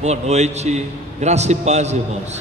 Boa noite, graça e paz, irmãos.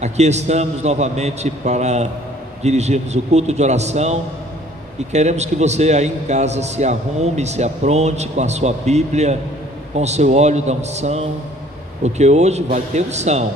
Aqui estamos novamente para dirigirmos o culto de oração e queremos que você aí em casa se arrume, se apronte com a sua Bíblia, com o seu óleo da unção, porque hoje vai ter unção.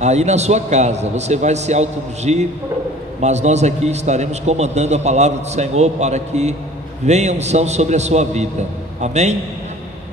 Aí na sua casa você vai se auto-ungir, mas nós aqui estaremos comandando a palavra do Senhor para que venha unção sobre a sua vida. Amém?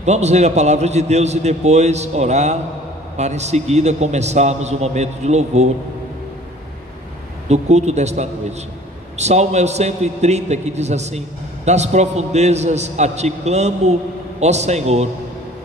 Vamos ler a palavra de Deus e depois orar, para em seguida começarmos o momento de louvor do culto desta noite. O Salmo é o 130, que diz assim: das profundezas a ti clamo, ó Senhor.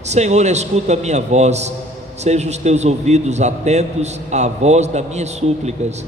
Senhor, escuta a minha voz, sejam os teus ouvidos atentos à voz das minhas súplicas.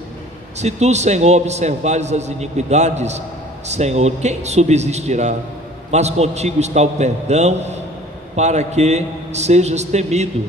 Se tu, Senhor, observares as iniquidades, Senhor, quem subsistirá? Mas contigo está o perdão, para que sejas temido.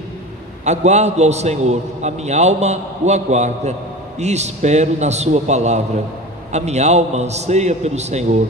Aguardo ao Senhor, a minha alma o aguarda, e espero na sua palavra. A minha alma anseia pelo Senhor,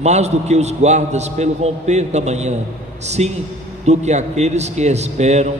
mais do que os guardas pelo romper da manhã, sim, do que aqueles que esperam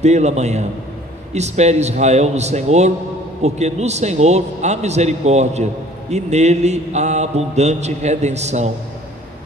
pela manhã. Espere Israel no Senhor, porque no Senhor há misericórdia, e nele há abundante redenção.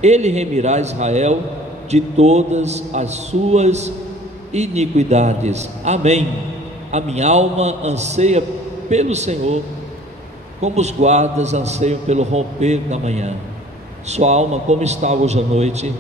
Ele remirá Israel de todas as suas iniquidades. Amém. A minha alma anseia pelo Senhor, como os guardas anseiam pelo romper da manhã. Sua alma, como está hoje à noite?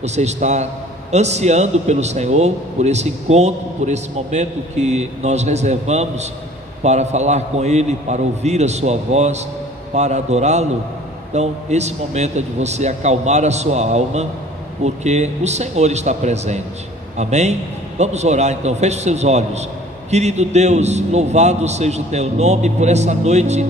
Você está ansiando pelo Senhor, por esse encontro, por esse momento que nós reservamos para falar com Ele, para ouvir a sua voz, para adorá-lo? Então esse momento é de você acalmar a sua alma, porque o Senhor está presente. Amém? Vamos orar então, feche os seus olhos. Querido Deus, louvado seja o teu nome por essa noite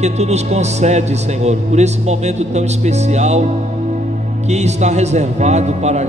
que tu nos concedes, Senhor, por esse momento tão especial que está reservado para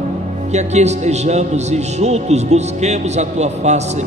que aqui estejamos e juntos busquemos a tua face.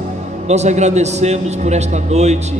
Nós agradecemos por esta noite,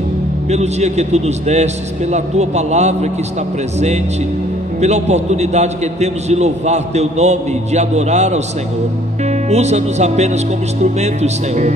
pelo dia que tu nos destes, pela tua palavra que está presente, pela oportunidade que temos de louvar teu nome, de adorar ao Senhor. Usa-nos apenas como instrumentos, Senhor.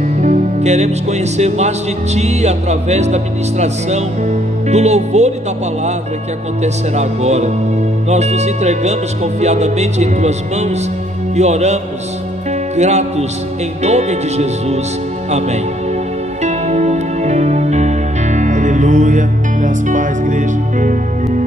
Queremos conhecer mais de ti através da ministração, do louvor e da palavra que acontecerá agora. Nós nos entregamos confiadamente em tuas mãos e oramos gratos em nome de Jesus. Amém. Aleluia, graças a paz, igreja.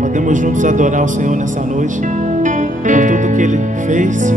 Podemos juntos adorar o Senhor nessa noite, por tudo que Ele fez,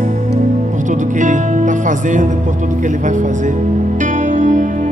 por tudo que Ele está fazendo e por tudo que Ele vai fazer.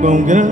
Quão grande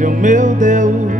é o meu Deus,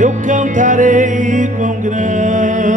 eu cantarei. Quão grande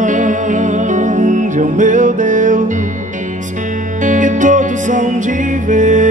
é o meu Deus, e todos hão de ver.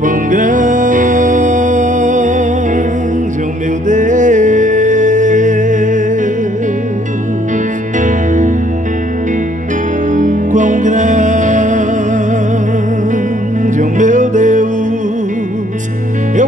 Quão grande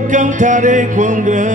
cantarei, quão grande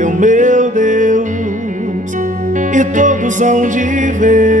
é o meu Deus, e todos hão de ver.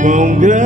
Quão grande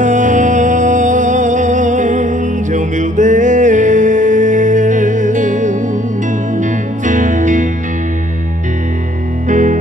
é o meu Deus.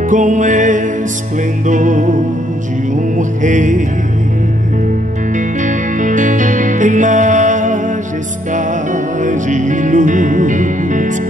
Com esplendor de um rei, em majestade e luz,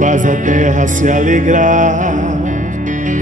faz a terra se alegrar,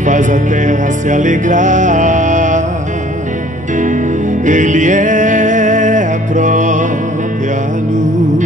faz a terra se alegrar. Ele é a própria luz,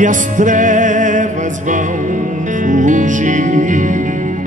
e as trevas vão fugir,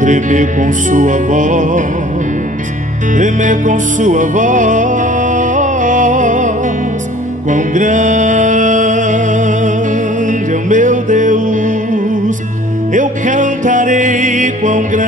tremer com sua voz, tremer com sua voz. Quão grande é o meu Deus, eu cantarei. Quão grande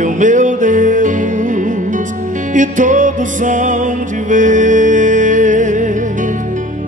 é o meu Deus, e todos hão de ver.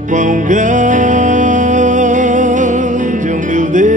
Quão grande é o meu Deus.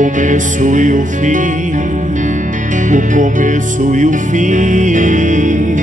começo e o fim, o começo e o fim.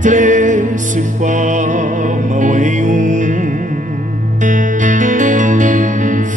Três se formam em um: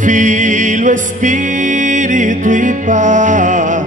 Filho, Espírito e Pai,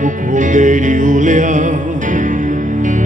o Cordeiro e o Leão,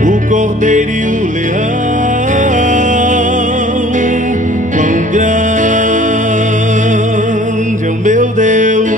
o Cordeiro e o Leão. Quão grande é o meu Deus,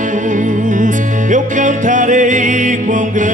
eu cantarei. Quão grande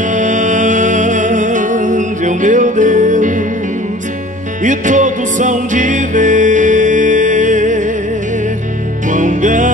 é o meu Deus, e todos hão de ver. Quão grande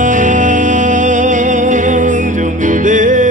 é o meu Deus,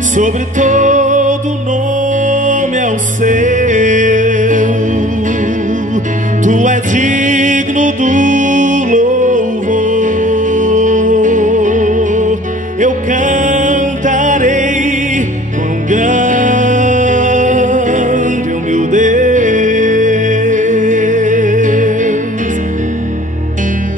sobre todo nome é o seu. Tu és digno do louvor, eu cantarei. Quão grande é o meu Deus,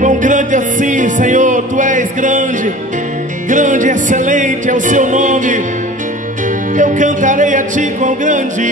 quão grande assim, Senhor, Tu és grande, grande e excelente é o Seu nome. Eu cantarei a Ti, quão grande,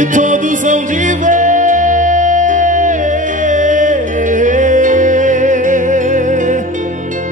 e todos hão de ver.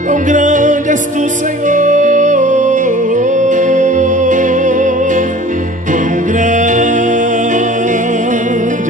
Quão grande és Tu, Senhor, quão grande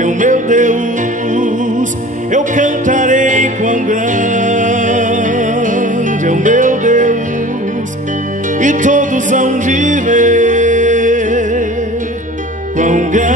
é o meu Deus, eu cantarei. Quão grande é o meu Deus, e todos hão de ver. Quão grande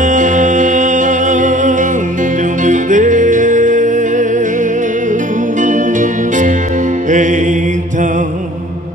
é o meu Deus. Então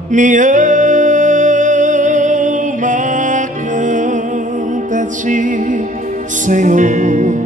minha alma canta a Ti, Senhor.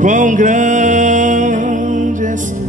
Quão grande és Tu,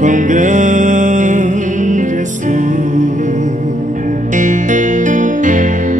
quão grande és Tu.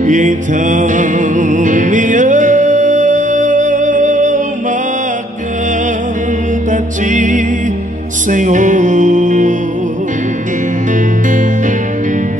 E então minha alma canta a Ti, Senhor.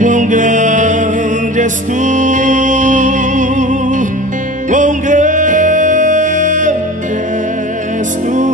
Quão grande és Tu, quão grande és Tu.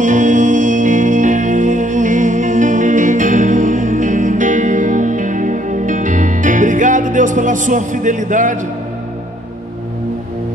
Obrigado, Deus, pela Sua fidelidade.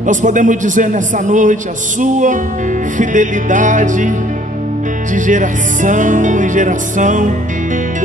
Nós podemos dizer nessa noite: a Sua fidelidade de geração em geração,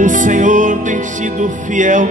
o Senhor tem sido fiel.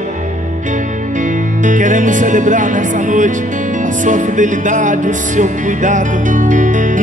Queremos celebrar nessa noite a Sua fidelidade, o Seu cuidado.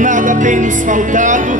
Nada tem nos faltado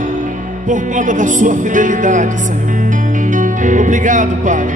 por conta da Sua fidelidade, Senhor. Obrigado, Pai.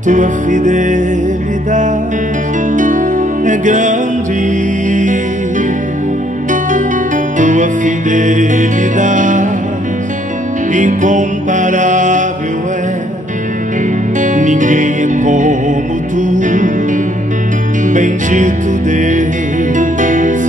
Tua fidelidade é grande, Tua fidelidade incomparável é. Ninguém é como Tu, bendito Deus.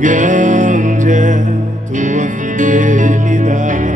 Grande é Tua fidelidade,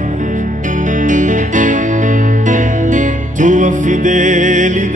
Tua fidelidade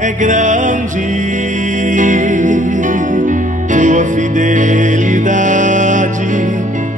é grande, Tua fidelidade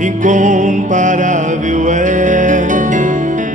incomparável é.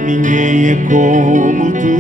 Ninguém é como Tu,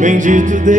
bendito Deus.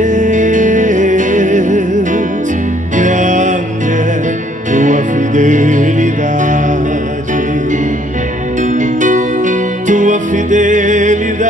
Grande é Tua fidelidade, Tua fidelidade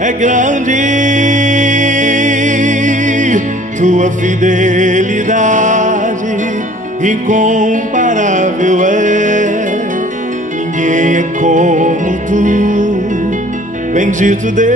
é grande, Tua fidelidade incomparável é. Ninguém é como Tu, bendito Deus.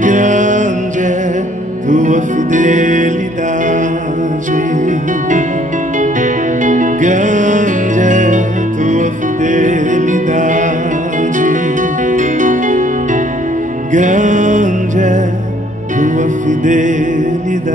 Grande é Tua fidelidade. grande é tua fidelidade.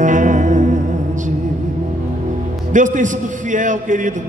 Deus tem sido fiel, querido,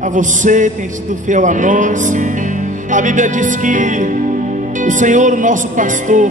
a você, tem sido fiel a nós. A Bíblia diz que o Senhor, o nosso pastor,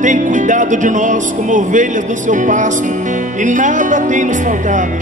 tem cuidado de nós como ovelhas do seu pasto, e nada tem nos faltado.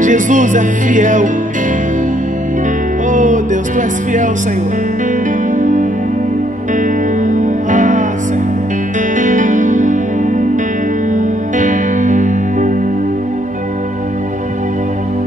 Jesus é fiel. Oh Deus, tu és fiel, Senhor. Ah, Senhor.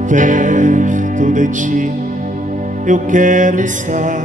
Perto de ti eu quero estar,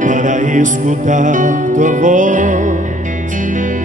para escutar tua voz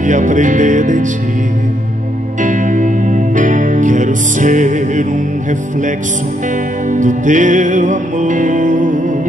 e aprender de ti. Quero ser um reflexo do teu amor.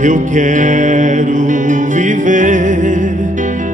Eu quero viver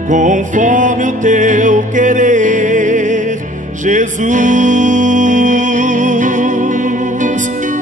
conforme o teu querer, Jesus.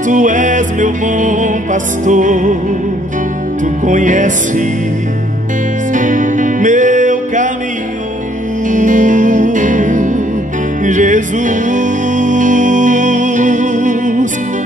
Tu és meu bom pastor, tu conheces meu caminho, Jesus.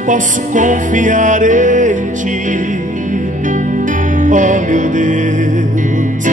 Posso confiar em ti, ó meu Deus,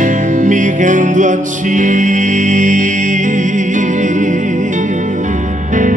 me rendo a ti.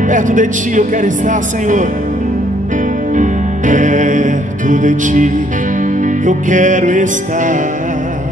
Perto de ti eu quero estar, Senhor. Perto de ti eu quero estar,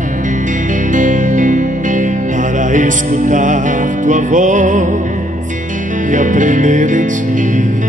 para escutar tua voz e aprender de ti.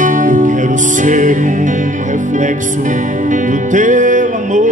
Eu quero ser um reflexo do teu amor.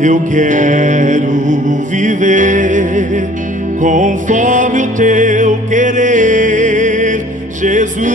Eu quero viver conforme o teu querer, Jesus.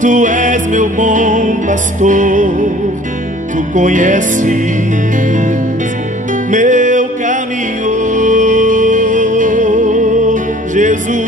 Tu és meu bom pastor, tu conheces meu caminho, Jesus.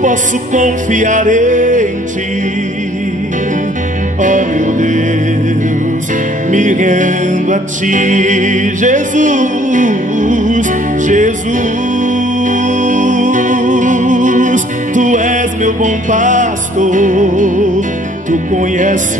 Posso confiar em ti, ó meu Deus, me rendo a ti, Jesus, Jesus. Tu és meu bom pastor, tu conheces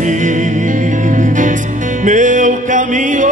meu caminho,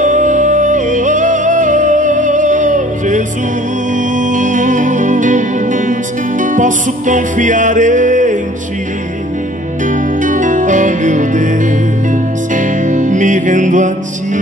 Jesus. Posso confiar em ti, oh meu Deus, me rendo a ti,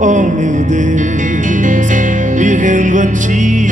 oh meu Deus, me rendo a ti,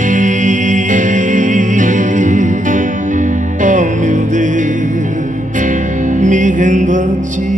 oh meu Deus, me rendo a ti.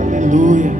Aleluia.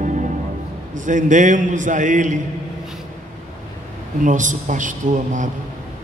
Rendemos a Ele, o nosso pastor amado,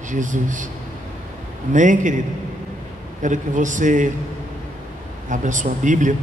Jesus. Amém, querido? Quero que você abra sua Bíblia.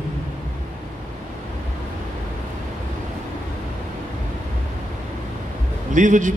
Livro de 1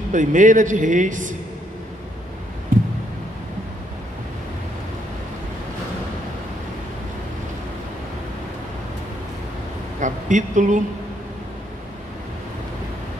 de Reis, capítulo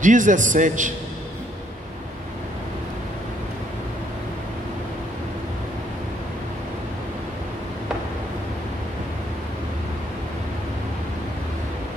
17.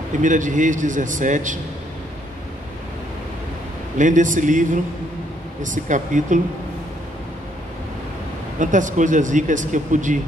Primeira de Reis 17. Lendo esse livro, esse capítulo, tantas coisas ricas que eu pude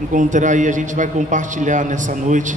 encontrar e a gente vai compartilhar nessa noite.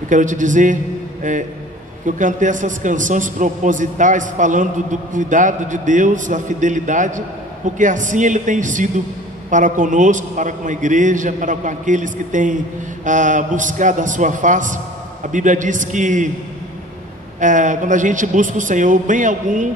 Eu quero te dizer que eu cantei essas canções propositais falando do cuidado de Deus, da fidelidade, porque assim Ele tem sido para conosco, para com a igreja, para com aqueles que têm buscado a sua face. A Bíblia diz que quando a gente busca o Senhor, bem algum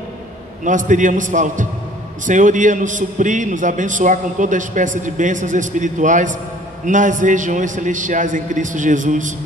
nós teríamos falta. O Senhor ia nos suprir, nos abençoar com toda espécie de bênçãos espirituais, nas regiões celestiais em Cristo Jesus.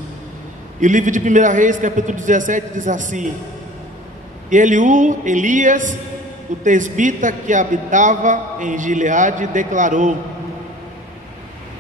E o livro de 1 Reis, capítulo 17, diz assim: Elias, o tesbita que habitava em Gileade, declarou: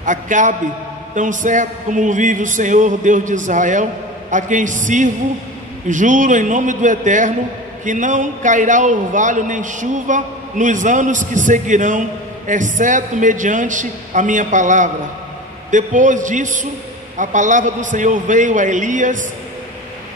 Acabe, tão certo como vive o Senhor Deus de Israel, a quem sirvo, juro em nome do Eterno, que não cairá orvalho nem chuva nos anos que seguirão, exceto mediante a minha palavra. Depois disso, a palavra do Senhor veio a Elias,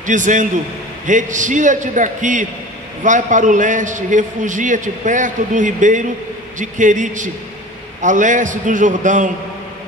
dizendo: retira-te daqui, vai para o leste, refugia-te perto do ribeiro de Querite, a leste do Jordão,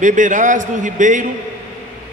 beberás do ribeiro,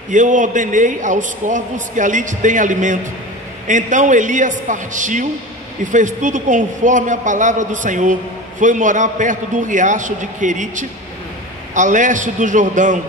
e eu ordenei aos corvos que ali te deem alimento. Então Elias partiu e fez tudo conforme a palavra do Senhor. Foi morar perto do riacho de Querite, a leste do Jordão.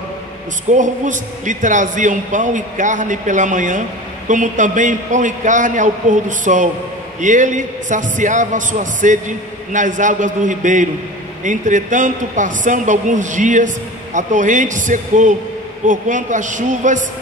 Os corvos lhe traziam pão e carne pela manhã, como também pão e carne ao pôr do sol, e ele saciava a sua sede nas águas do ribeiro. Entretanto, passando alguns dias, a torrente secou, porquanto as chuvas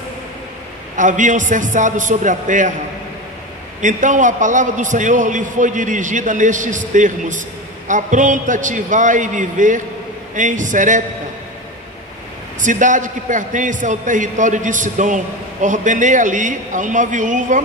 haviam cessado sobre a terra. Então a palavra do Senhor lhe foi dirigida nestes termos: apronta-te, vai viver em Serepta, cidade que pertence ao território de Sidom. Ordenei ali a uma viúva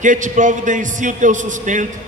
que te providencie o teu sustento.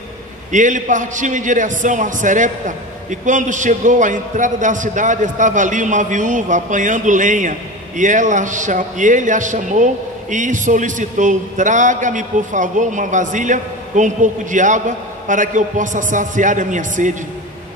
E ele partiu em direção a Serepta, e quando chegou à entrada da cidade, estava ali uma viúva apanhando lenha, e ele a chamou e solicitou: traga-me por favor uma vasilha com um pouco de água, para que eu possa saciar a minha sede.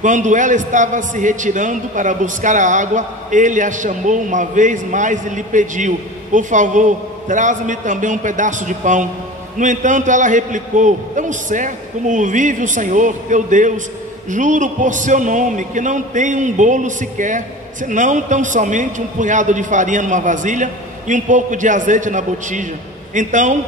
Quando ela estava se retirando para buscar a água, ele a chamou uma vez mais e lhe pediu: por favor, traz-me também um pedaço de pão. No entanto, ela replicou: tão certo como vive o Senhor teu Deus, juro por seu nome, que não tem um bolo sequer, senão tão somente um punhado de farinha numa vasilha e um pouco de azeite na botija. Então,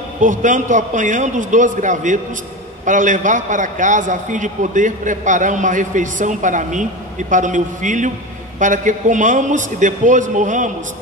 portanto, apanhando os 2 gravetos para levar para casa, a fim de poder preparar uma refeição para mim e para o meu filho, para que comamos e depois morramos.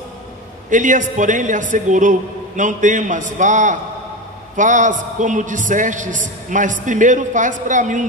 Elias, porém, lhe assegurou: não temas, vá, faz como dissestes, mas primeiro faz para mim um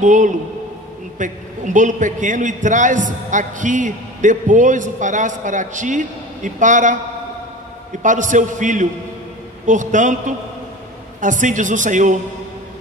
bolo pequeno, e traz aqui, depois o farás para ti e para o seu filho. Portanto, assim diz o Senhor,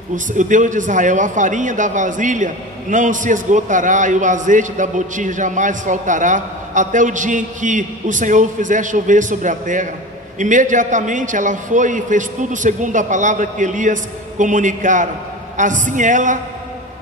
o Deus de Israel: a farinha da vasilha não se esgotará, e o azeite da botija jamais faltará, até o dia em que o Senhor fizer chover sobre a terra. Imediatamente ela foi e fez tudo segundo a palavra que Elias comunicara. Assim ela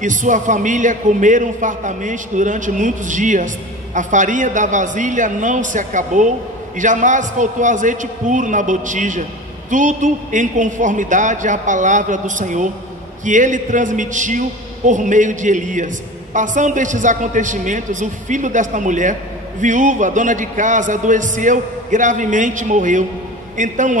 e sua família comeram fartamente durante muitos dias. A farinha da vasilha não se acabou, e jamais faltou azeite puro na botija, tudo em conformidade à palavra do Senhor, que ele transmitiu por meio de Elias. Passando estes acontecimentos, o filho desta mulher, viúva, dona de casa, adoeceu gravemente e morreu. Então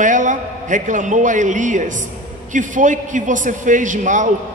ela reclamou a Elias: que foi que você fez de mal,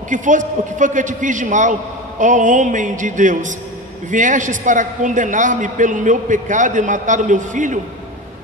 o que foi que eu te fiz de mal, ó homem de Deus? Viestes para condenar-me pelo meu pecado e matar o meu filho?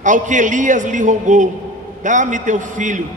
Ao que Elias lhe rogou: dá-me teu filho.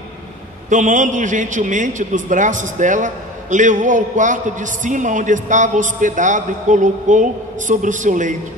Tomando-o gentilmente dos braços dela, levou ao quarto de cima onde estava hospedado e colocou sobre o seu leito.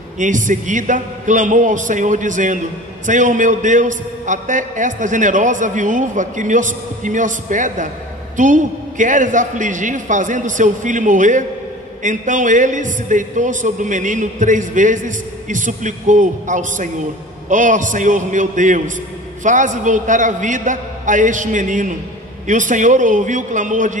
E em seguida clamou ao Senhor dizendo: Senhor meu Deus, até esta generosa viúva que me hospeda, tu queres afligir, fazendo seu filho morrer? Então ele se deitou sobre o menino 3 vezes e suplicou ao Senhor: ó Senhor meu Deus, faze voltar a vida a este menino. E o Senhor ouviu o clamor de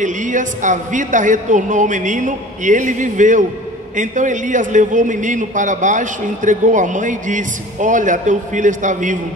Elias, a vida retornou ao menino e ele viveu. Então Elias levou o menino para baixo, entregou à mãe e disse: olha, teu filho está vivo.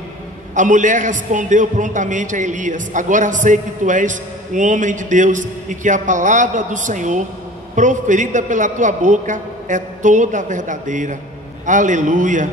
A mulher respondeu prontamente a Elias: agora sei que tu és um homem de Deus, e que a palavra do Senhor proferida pela tua boca é toda verdadeira. Aleluia.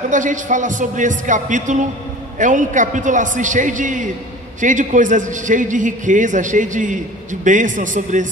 Quando a gente fala sobre esse capítulo, é um capítulo assim cheio de coisas, cheio de riqueza, cheio de bênçãos sobre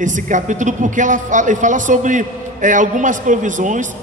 esse capítulo, porque ele fala sobre algumas provisões,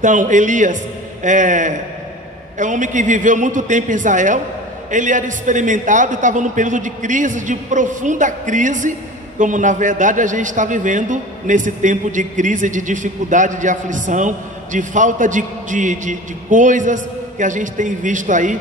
Então, Elias é um homem que viveu muito tempo em Israel. Ele era experimentado e estava num período de crise, de profunda crise, como na verdade a gente está vivendo nesse tempo de crise, de dificuldade, de aflição, de falta de coisas que a gente tem visto aí,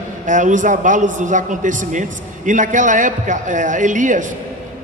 os abalos dos acontecimentos. E naquela época, Elias,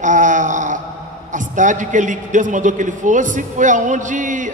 a cidade que Deus mandou que ele fosse, foi aonde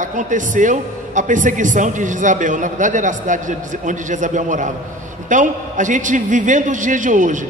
aconteceu a perseguição de Jezabel. Na verdade era a cidade onde Jezabel morava. Então, a gente vivendo os dias de hoje,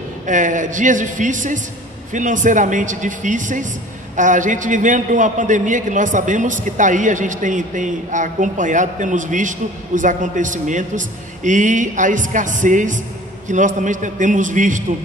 dias difíceis, financeiramente difíceis, a gente vivendo uma pandemia que nós sabemos que está aí, a gente tem acompanhado, temos visto os acontecimentos e a escassez que nós também temos visto,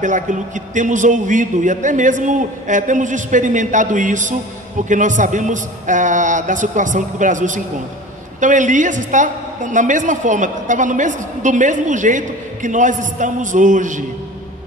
pelaquilo que temos ouvido e até mesmo temos experimentado isso, porque nós sabemos da situação que o Brasil se encontra. Então Elias está na mesma forma, estava do mesmo jeito que nós estamos hoje,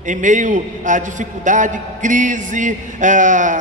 em meio à dificuldade, crise.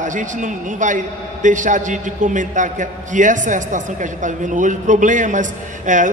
A gente não vai deixar de comentar que essa é a situação que a gente está vivendo hoje, problemas,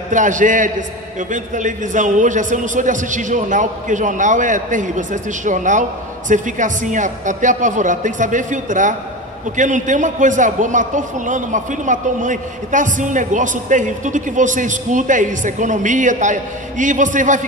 tragédias. Eu vendo televisão hoje, assim, eu não sou de assistir jornal, porque jornal é terrível. Você assiste jornal, você fica assim até apavorado, tem que saber filtrar, porque não tem uma coisa boa, matou fulano, uma filha matou mãe, e está assim um negócio terrível, tudo que você escuta é isso, economia, tá, e você vai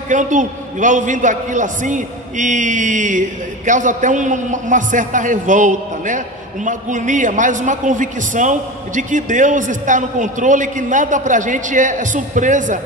ouvindo aquilo assim, e causa até uma certa revolta, né? Uma agonia, mas uma convicção de que Deus está no controle, e que nada para a gente é surpresa,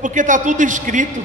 porque está tudo escrito,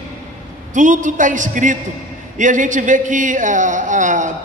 tudo está escrito. E a gente vê que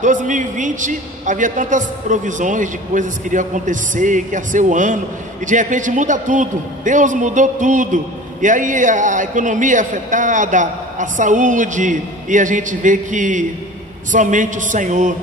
2020 havia tantas provisões de coisas que iriam acontecer, que ia ser o ano, e de repente muda tudo, Deus mudou tudo, e aí a economia é afetada, a saúde, e a gente vê que somente o Senhor,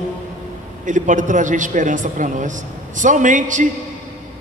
Ele pode trazer esperança para nós. Somente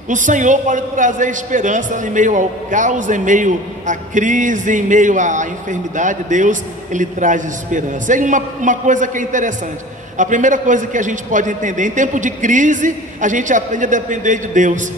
o Senhor pode trazer esperança em meio ao caos, em meio à crise, em meio à enfermidade. Deus, Ele traz esperança. E uma coisa que é interessante, a primeira coisa que a gente pode entender, em tempo de crise, a gente aprende a depender de Deus.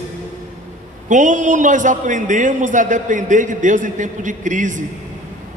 Como nós aprendemos a depender de Deus em tempo de crise?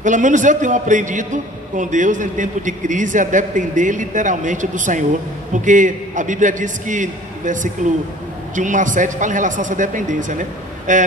Pelo menos eu tenho aprendido com Deus em tempo de crise a depender literalmente do Senhor, porque a Bíblia diz que, no versículo de 1 a 7, fala em relação a essa dependência, né?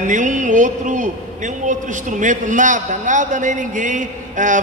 Nenhum outro instrumento, nada nem ninguém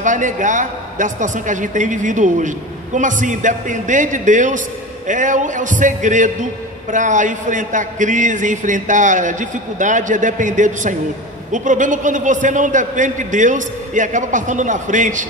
vai negar da situação que a gente tem vivido hoje. Como assim? Depender de Deus é o segredo para enfrentar crise, enfrentar dificuldade, é depender do Senhor. O problema é quando você não depende de Deus e acaba passando na frente,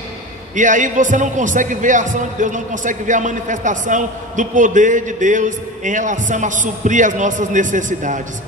e aí você não consegue ver a ação de Deus, não consegue ver a manifestação do poder de Deus em relação a suprir as nossas necessidades.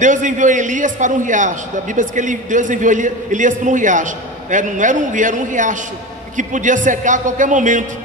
Deus enviou Elias para um riacho. A Bíblia diz que Deus enviou Elias para um riacho. Não era um rio, era um riacho que podia secar a qualquer momento.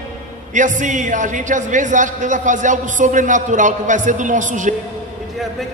E assim, a gente às vezes acha que Deus vai fazer algo sobrenatural, que vai ser do nosso jeito, e de repente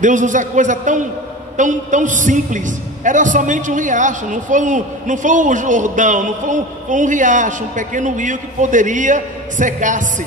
Deus usa coisa tão simples. Era somente um riacho, não foi um Jordão, não foi um riacho, um pequeno rio que poderia secar-se.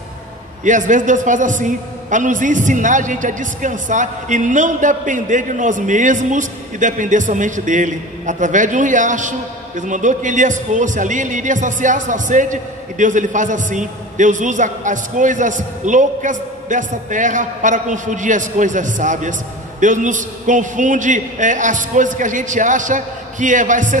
E às vezes Deus faz assim, para nos ensinar a gente a descansar e não depender de nós mesmos, e depender somente dele. Através de um riacho, Deus mandou que Elias fosse, ali ele iria saciar a sua sede, e Deus ele faz assim. Deus usa as coisas loucas dessa terra para confundir as coisas sábias. Deus nos confunde as coisas que a gente acha que vai ser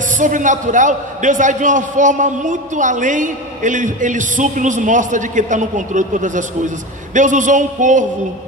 sobrenatural. Deus vai de uma forma muito além. Ele supre, nos mostra de que Ele está no controle de todas as coisas. Deus usou um corvo,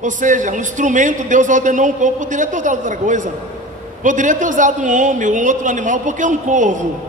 ou seja, um instrumento. Deus ordenou um corvo. Poderia ter usado outra coisa, poderia ter usado um homem ou um outro animal, porque um corvo,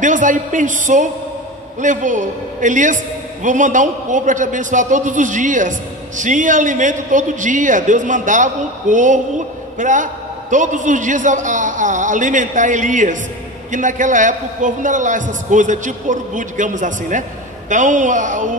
Deus aí pensou, levou Elias, vou mandar um corvo para te abençoar todos os dias. Tinha alimento todo dia. Deus mandava um corvo para todos os dias a alimentar Elias, que naquela época o corvo não era lá essas coisas, tipo urubu, digamos assim, né? Então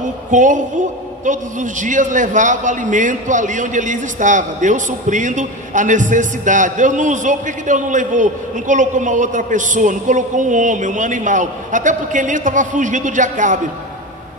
o corvo todos os dias levava alimento ali onde Elias estava, Deus suprindo a necessidade. Deus não usou, por que Deus não levou, não colocou uma outra pessoa, não colocou um homem, um animal? Até porque Elias estava fugindo de Acabe.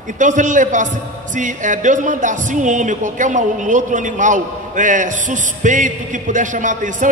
Então se ele levasse, se Deus mandasse um homem ou qualquer um outro animal suspeito que pudesse chamar a atenção,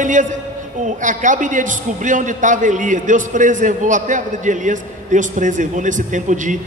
Acabe iria descobrir onde estava Elias. Deus preservou até a vida de Elias. Deus preservou nesse tempo de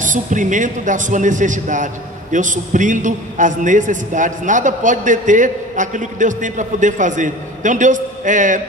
suprimento da sua necessidade. Deus suprindo as necessidades. Nada pode deter aquilo que Deus tem para poder fazer. Então Deus,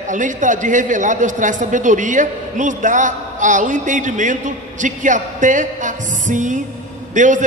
além de revelar, Deus traz sabedoria, nos dá o entendimento de que até assim Deus,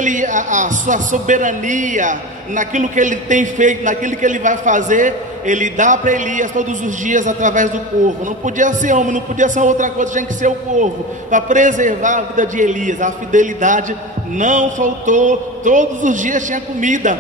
a sua soberania naquilo que Ele tem feito, naquilo que Ele vai fazer, Ele dá para Elias todos os dias através do corvo. Não podia ser homem, não podia ser outra coisa, tinha que ser o corvo, para preservar a vida de Elias. A fidelidade não faltou, todos os dias tinha comida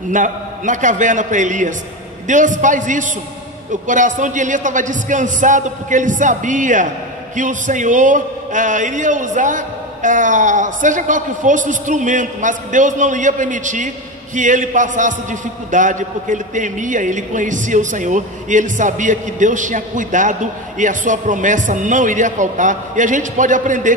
na caverna para Elias. Deus faz isso. O coração de Elias estava descansado, porque ele sabia que o Senhor iria usar, seja qual que fosse o instrumento, mas que Deus não ia permitir que ele passasse dificuldade, porque ele temia, ele conhecia o Senhor, e ele sabia que Deus tinha cuidado, e a sua promessa não iria faltar. E a gente pode aprender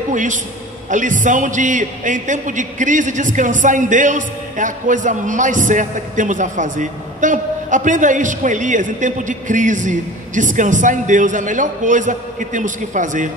com isso, a lição de, em tempo de crise, descansar em Deus é a coisa mais certa que temos a fazer. Então, aprenda isso com Elias. Em tempo de crise, descansar em Deus é a melhor coisa que temos que fazer.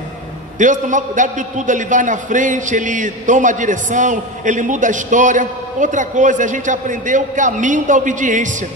Deus toma cuidado de tudo, Ele vai na frente, Ele toma a direção, Ele muda a história. Outra coisa, a gente aprendeu o caminho da obediência.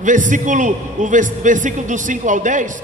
O versículo do 5 ao 10.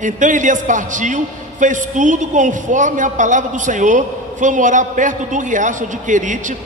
Então Elias partiu, fez tudo conforme a palavra do Senhor, foi morar perto do riacho de Querite,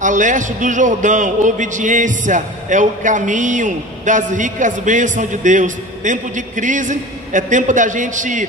a leste do Jordão. Obediência é o caminho das ricas bênçãos de Deus. Tempo de crise é tempo da gente,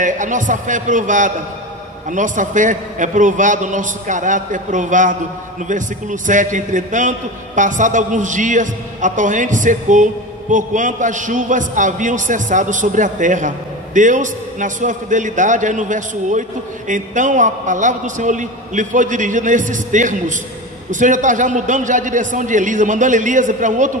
a nossa fé é provada. A nossa fé é provada, o nosso caráter é provado. No versículo 7, entretanto, passado alguns dias, a torrente secou, porquanto as chuvas haviam cessado sobre a terra. Deus, na sua fidelidade, aí no verso 8, então a palavra do Senhor lhe foi dirigida nesses termos. O Senhor já está mudando a direção de Elisa, mandando Elisa para um outro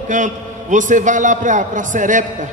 canto. Você vai lá para Serepta,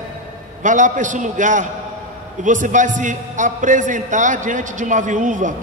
vai lá para esse lugar, e você vai se apresentar diante de uma viúva.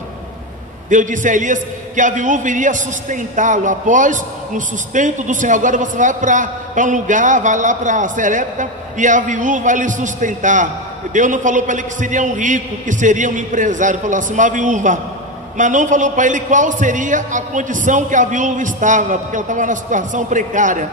Deus disse a Elias que a viúva iria sustentá-lo. Após o sustento do Senhor, agora você vai para um lugar, vai lá para Serepta, e a viúva vai lhe sustentar. Deus não falou para ele que seria um rico, que seria um empresário, falou assim, uma viúva. Mas não falou para ele qual seria a condição que a viúva estava, porque ela estava numa situação precária.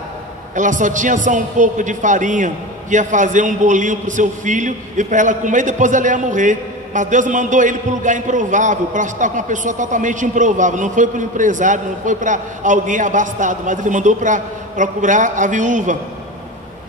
Ela só tinha um pouco de farinha, que ia fazer um bolinho para o seu filho e para ela comer, e depois ela ia morrer. Mas Deus mandou ele para um lugar improvável, para estar com uma pessoa totalmente improvável. Não foi para um empresário, não foi para alguém abastado, mas ele mandou para procurar a viúva.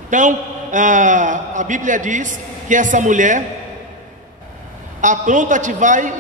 Então a Bíblia diz que essa mulher apronta-te, vai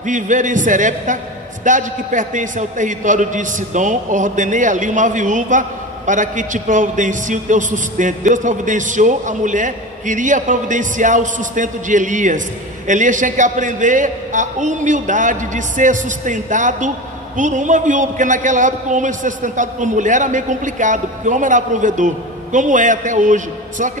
viver em Serepta, cidade que pertence ao território de Sidom. Ordenei ali uma viúva para que te providencie o teu sustento. Deus providenciou a mulher, queria providenciar o sustento de Elias. Elias tinha que aprender a humildade de ser sustentado por uma viúva, porque naquela época o homem ser sustentado por mulher era meio complicado, porque o homem era provedor, como é até hoje, só que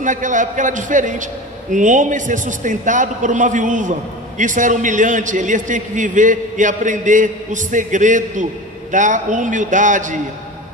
naquela época era diferente. Um homem ser sustentado por uma viúva, isso era humilhante. Elias tinha que viver e aprender o segredo da humildade.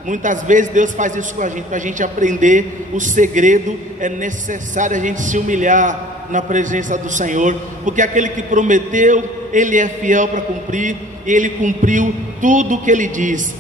Muitas vezes Deus faz isso com a gente, para a gente aprender o segredo. É necessário a gente se humilhar na presença do Senhor, porque aquele que prometeu, Ele é fiel para cumprir, e Ele cumpriu tudo o que Ele diz.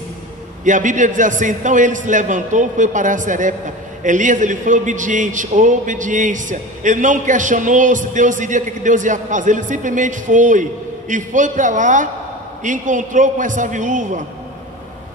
E a Bíblia diz assim, então ele se levantou, foi para Serepta. Elias, ele foi obediente, obediência. Ele não questionou se Deus iria, o que Deus ia fazer. Ele simplesmente foi, e foi para lá, e encontrou com essa viúva.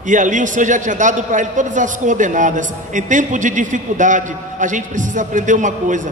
E ali o Senhor já tinha dado para ele todas as coordenadas. Em tempo de dificuldade, a gente precisa aprender uma coisa.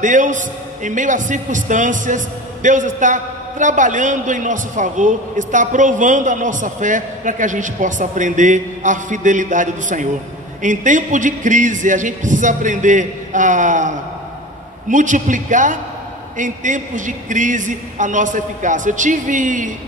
Deus, em meio às circunstâncias, Deus está trabalhando em nosso favor, está aprovando a nossa fé, para que a gente possa aprender a fidelidade do Senhor. Em tempo de crise, a gente precisa aprender a multiplicar em tempos de crise a nossa eficácia. Eu tive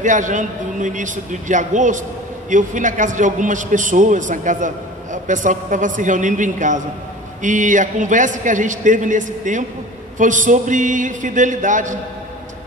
viajando no início de agosto, e eu fui na casa de algumas pessoas, o pessoal que estava se reunindo em casa, e a conversa que a gente teve nesse tempo foi sobre fidelidade.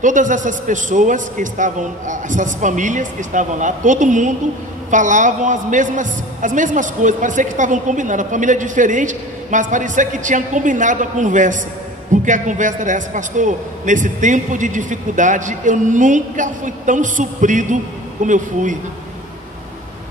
Todas essas pessoas que estavam, essas famílias que estavam lá, todo mundo falavam as mesmas coisas, parecia que estavam combinando. A família é diferente, mas parecia que tinha combinado a conversa, porque a conversa era essa: pastor, nesse tempo de dificuldade eu nunca fui tão suprido como eu fui.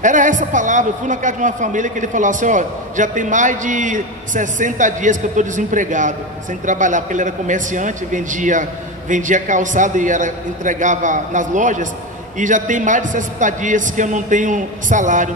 Era essa palavra. Eu fui na casa de uma família que ele falou assim: ó, já tem mais de 60 dias que eu estou desempregado, sem trabalhar, porque ele era comerciante, vendia calçado e entregava nas lojas, e já tem mais de 60 dias que eu não tenho salário,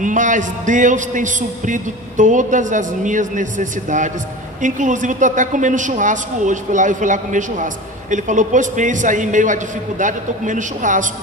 mas Deus tem suprido todas as minhas necessidades. Inclusive eu estou até comendo churrasco hoje. Eu fui lá comer churrasco. Ele falou: pois pensa aí, em meio à dificuldade eu estou comendo churrasco,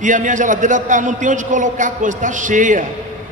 e a minha geladeira não tem onde colocar coisa, está cheia.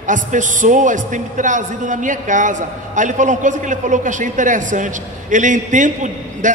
As pessoas têm me trazido na minha casa. Aí ele falou uma coisa que ele falou que eu achei interessante. Ele, em tempo,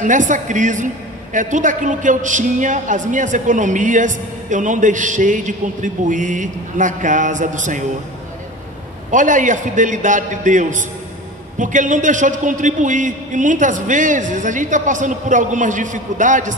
nessa crise, tudo aquilo que eu tinha, as minhas economias, eu não deixei de contribuir na casa do Senhor. Olha aí a fidelidade de Deus, porque Ele não deixou de contribuir. E muitas vezes a gente está passando por algumas dificuldades,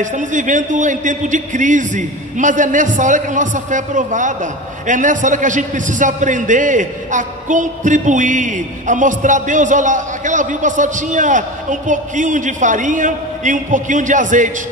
estamos vivendo em tempo de crise, mas é nessa hora que a nossa fé é provada, é nessa hora que a gente precisa aprender a contribuir, a mostrar a Deus: olha, aquela viúva só tinha um pouquinho de farinha e um pouquinho de azeite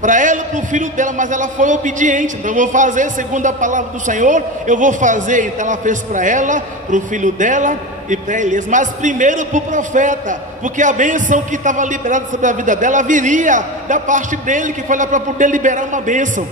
para ela e para o filho dela, mas ela foi obediente. Então eu vou fazer segundo a palavra do Senhor, eu vou fazer. Então ela fez para ela, para o filho dela e para Elias, mas primeiro para o profeta, porque a bênção que estava liberada sobre a vida dela viria da parte dele, que foi lá para poder liberar uma bênção.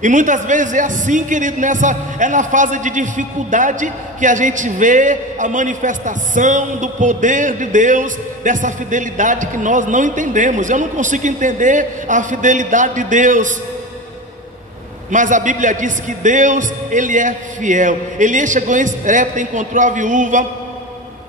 E muitas vezes é assim, querido, é na fase de dificuldade que a gente vê a manifestação do poder de Deus, dessa fidelidade que nós não entendemos. Eu não consigo entender a fidelidade de Deus, mas a Bíblia diz que Deus, Ele é fiel. Elias chegou em Sarepta, encontrou a viúva,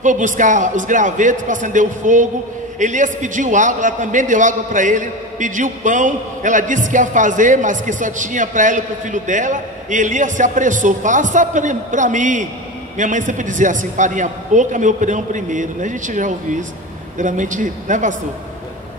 foi buscar os gravetos para acender o fogo. Elias pediu água, ela também deu água para ele. Pediu pão, ela disse que ia fazer, mas que só tinha para ela e para o filho dela. E Elias se apressou: faça para mim. Minha mãe sempre dizia assim: farinha pouca, meu pirão primeiro, né? A gente já ouviu isso, geralmente, né, pastor?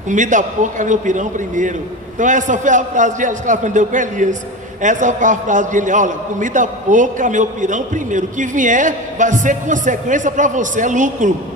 Comida pouca, meu pirão primeiro. Então essa foi a frase de Elias que ela aprendeu com Elias. Essa foi a frase de ele: olha, comida pouca, meu pirão primeiro. O que vier vai ser consequência para você, é lucro.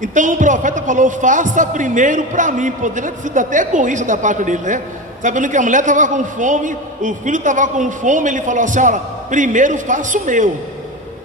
Então o profeta falou: faça primeiro para mim. Poderia ter sido até egoísta da parte dele, né? Sabendo que a mulher estava com fome, o filho estava com fome, ele falou assim: olha, primeiro faça o meu.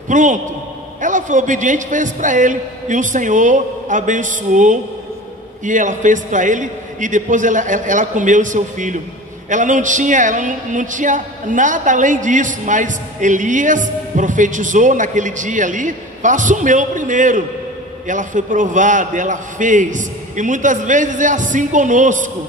Pronto. Ela foi obediente, fez para ele, e o Senhor abençoou, e ela fez para ele, e depois ela comeu o seu filho. Ela não tinha nada além disso, mas Elias profetizou naquele dia ali: faça o meu primeiro. E ela foi provada, ela fez. E muitas vezes é assim conosco,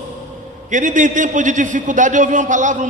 querido. Em tempo de dificuldade, eu ouvi uma palavra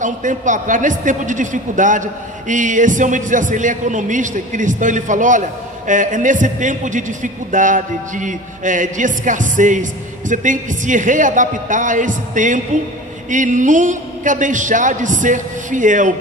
há um tempo atrás, nesse tempo de dificuldade, e esse homem dizia assim, ele é economista, cristão, ele falou: olha, é nesse tempo de dificuldade, de escassez, você tem que se readaptar a esse tempo e nunca deixar de ser fiel,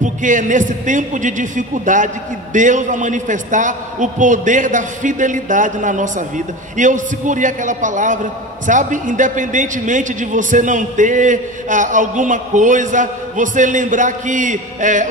porque é nesse tempo de dificuldade que Deus vai manifestar o poder da fidelidade na nossa vida. E eu segurei aquela palavra, sabe? Independentemente de você não ter alguma coisa, você lembrar que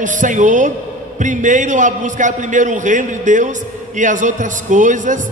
o Senhor, primeiro a buscar primeiro o reino de Deus e as outras coisas,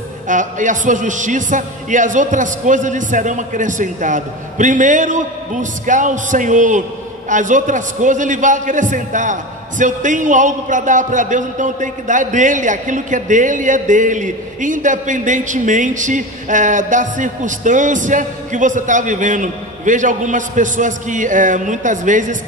e a sua justiça, e as outras coisas lhe serão acrescentadas. Primeiro buscar o Senhor, as outras coisas Ele vai acrescentar. Se eu tenho algo para dar para Deus, então eu tenho que dar dele. Aquilo que é dele, independentemente da circunstância que você está vivendo. Veja algumas pessoas que muitas vezes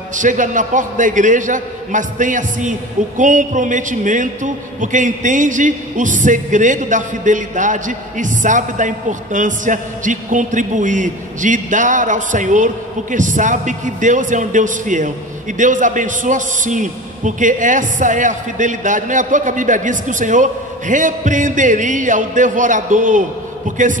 chegam na porta da igreja, mas tem assim o comprometimento, porque entende o segredo da fidelidade e sabe da importância de contribuir, de dar ao Senhor, porque sabe que Deus é um Deus fiel. E Deus abençoa sim, porque essa é a fidelidade. Não é à toa que a Bíblia diz que o Senhor repreenderia o devorador, porque se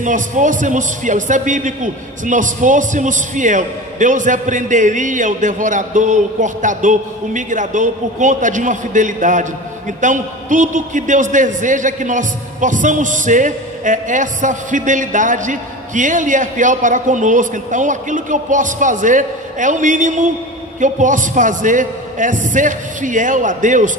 nós fôssemos fiéis, isso é bíblico, se nós fôssemos fiéis, Deus repreenderia o devorador, o cortador, o migrador, por conta de uma fidelidade. Então tudo que Deus deseja é que nós possamos ser essa fidelidade, que Ele é fiel para conosco. Então aquilo que eu posso fazer, o mínimo que eu posso fazer é ser fiel a Deus,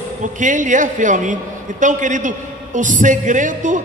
porque Ele é fiel a mim. Então, querido, o segredo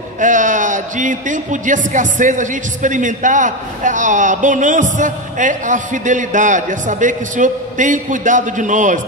de em tempo de escassez a gente experimentar a bonança é a fidelidade, é saber que o Senhor tem cuidado de nós.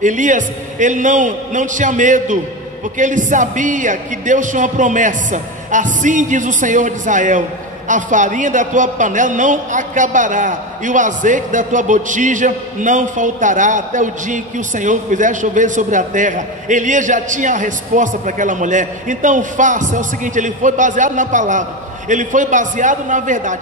Elias, ele não tinha medo, porque ele sabia que Deus tinha uma promessa. Assim diz o Senhor de Israel: a farinha da tua panela não acabará, e o azeite da tua botija não faltará, até o dia em que o Senhor fizer chover sobre a terra. Elias já tinha a resposta para aquela mulher. Então faça, é o seguinte, ele foi baseado na palavra, ele foi baseado na verdade.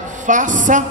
Faça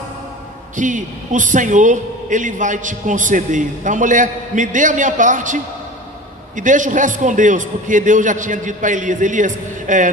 que o Senhor, ele vai te conceder. Então a mulher: me dê a minha parte e deixa o resto com Deus, porque Deus já tinha dito para Elias: Elias,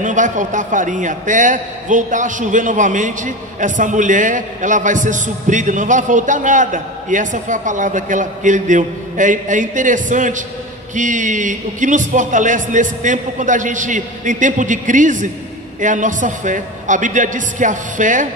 não vai faltar farinha, até voltar a chover novamente, essa mulher, ela vai ser suprida, não vai faltar nada. E essa foi a palavra que ele deu. É interessante que o que nos fortalece nesse tempo, quando a gente, em tempo de crise, é a nossa fé. A Bíblia diz que a fé,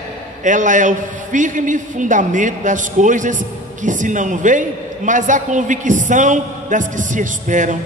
ela é o firme fundamento das coisas que se não veem, mas a convicção das que se esperam.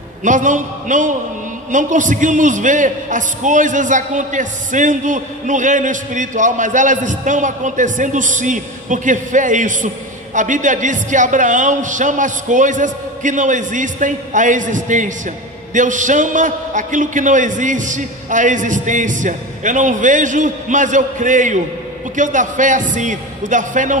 Nós não conseguimos ver as coisas acontecendo no reino espiritual, mas elas estão acontecendo sim, porque fé é isso. A Bíblia diz que Abraão chama as coisas que não existem à existência. Deus chama aquilo que não existe à existência. Eu não vejo, mas eu creio. Porque os da fé é assim, os da fé não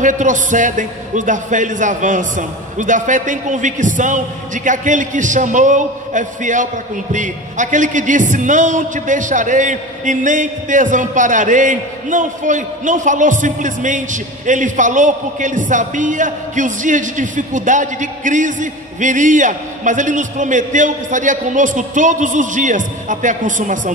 retrocedem, os da fé eles avançam. Os da fé têm convicção de que aquele que chamou é fiel para cumprir. Aquele que disse: não te deixarei e nem te desampararei, não falou simplesmente, ele falou porque ele sabia que os dias de dificuldade, de crise viria, mas ele nos prometeu que estaria conosco todos os dias até a consumação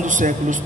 dos séculos.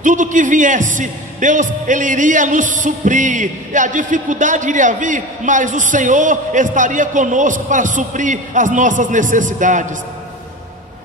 Tudo que viesse, Deus, ele iria nos suprir. E a dificuldade iria vir, mas o Senhor estaria conosco para suprir as nossas necessidades.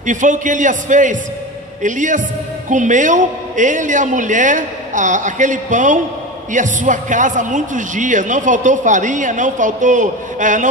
E foi o que Elias fez. Elias comeu, ele e a mulher, aquele pão e a sua casa há muitos dias. Não faltou farinha, não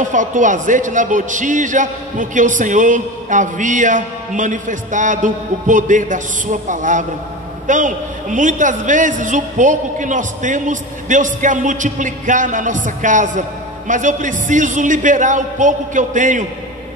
faltou azeite na botija, porque o Senhor havia manifestado o poder da sua palavra. Então, muitas vezes o pouco que nós temos, Deus quer multiplicar na nossa casa, mas eu preciso liberar o pouco que eu tenho.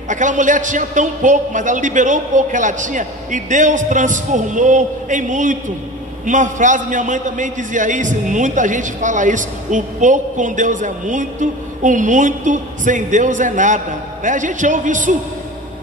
Aquela mulher tinha tão pouco, mas ela liberou o pouco que ela tinha, e Deus transformou em muito. Uma frase, minha mãe também dizia isso, muita gente fala isso: o pouco com Deus é muito, o muito sem Deus é nada, né? A gente ouve isso,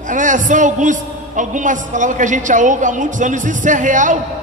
né? São algumas palavras que a gente já ouve há muitos anos. Isso é real.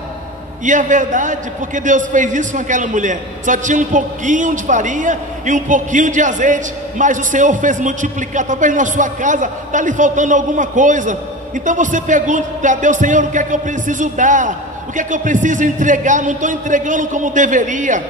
E é verdade, porque Deus fez isso com aquela mulher. Só tinha um pouquinho de farinha e um pouquinho de azeite, mas o Senhor fez multiplicar. Talvez na sua casa está lhe faltando alguma coisa. Então você pergunta a Deus: Senhor, o que é que eu preciso dar? O que é que eu preciso entregar? Não estou entregando como deveria,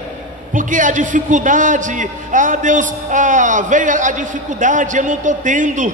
porque a dificuldade, Deus, veio a dificuldade, eu não estou tendo.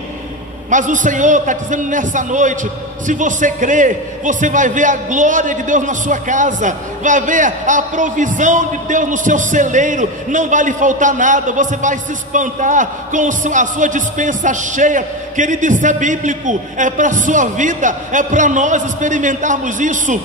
Mas o Senhor está dizendo nessa noite: se você crer, você vai ver a glória de Deus na sua casa, vai ver a provisão de Deus no seu celeiro, não vai lhe faltar nada, você vai se espantar com a sua despensa cheia. Querido, isso é bíblico, é para a sua vida, é para nós experimentarmos isso.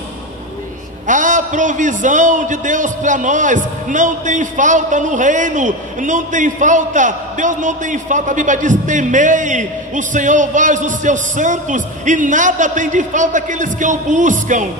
A provisão de Deus para nós, não tem falta no reino, não tem falta, Deus não tem falta. A Bíblia diz: temei o Senhor, vós os seus santos, e nada tem de falta aqueles que o buscam.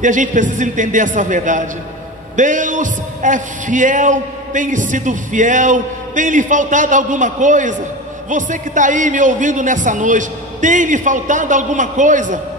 E a gente precisa entender essa verdade. Deus é fiel, tem sido fiel. Tem lhe faltado alguma coisa? Você que está aí me ouvindo nessa noite, tem lhe faltado alguma coisa?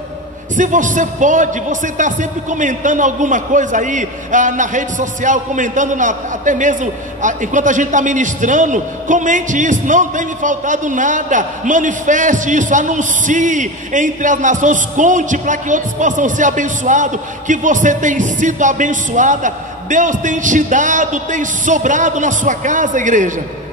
Se você pode, você está sempre comentando alguma coisa aí na rede social, comentando até mesmo enquanto a gente está ministrando, comente isso: não tem me faltado nada. Manifeste isso, anuncie entre as nações, conte para que outros possam ser abençoados, que você tem sido abençoada. Deus tem te dado, tem sobrado na sua casa, igreja.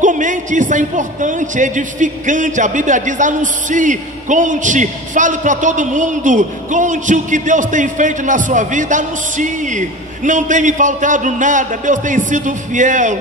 Comente isso, é importante, é edificante. A Bíblia diz: anuncie, conte, fale para todo mundo, conte o que Deus tem feito na sua vida, anuncie. Não tem me faltado nada, Deus tem sido fiel.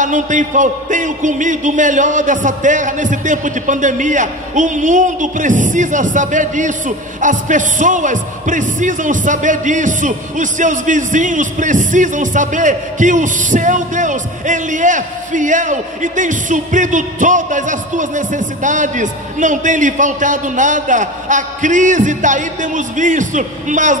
não tenho comido o melhor dessa terra nesse tempo de pandemia. O mundo precisa saber disso, as pessoas precisam saber disso, os seus vizinhos precisam saber que o seu Deus, Ele é fiel e tem suprido todas as tuas necessidades, não tem lhe faltado nada. A crise está aí, temos visto, mas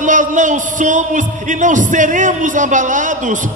nós não somos e não seremos abalados,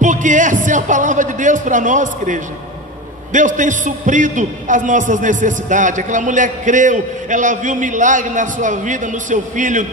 porque essa é a palavra de Deus para nós, igreja. Deus tem suprido as nossas necessidades. Aquela mulher creu, ela viu milagre na sua vida, no seu filho,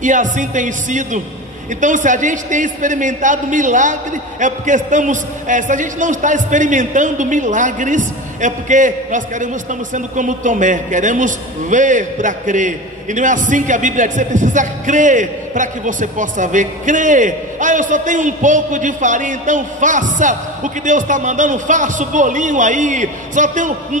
e assim tem sido. Então, se a gente tem experimentado milagre, é porque se a gente não está experimentando milagres, é porque nós estamos sendo como Tomé, queremos ver para crer. E não é assim que a Bíblia diz. Você precisa crer para que você possa ver. Crer. Eu só tenho um pouco de farinha, então faça o que Deus está mandando, faça o bolinho aí. Só tenho um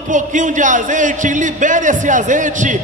pouquinho de azeite, libere esse azeite.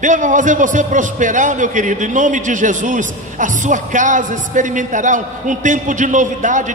Deus vai fazer você prosperar, meu querido, em nome de Jesus. A sua casa experimentará um tempo de novidade,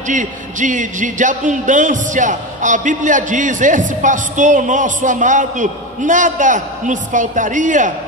de abundância. A Bíblia diz: esse pastor nosso amado, nada nos faltaria.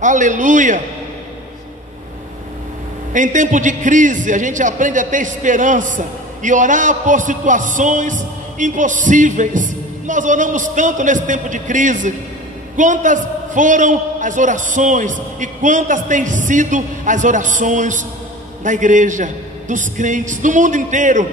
Aleluia. Em tempo de crise, a gente aprende a ter esperança e orar por situações impossíveis. Nós oramos tanto nesse tempo de crise. Quantas foram as orações e quantas têm sido as orações da igreja, dos crentes, do mundo inteiro.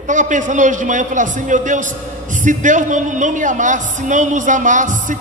Estava pensando hoje de manhã, eu falei assim: meu Deus, se Deus não me amasse, não nos amasse,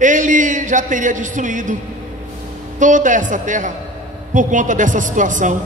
Ele já teria destruído toda essa terra por conta dessa situação.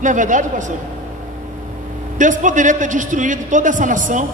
Não é verdade, pastor? Deus poderia ter destruído toda essa nação,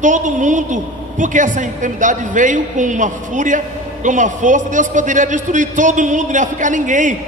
todo mundo, porque essa enfermidade veio com uma fúria, com uma força. Deus poderia destruir todo mundo, não ia ficar ninguém.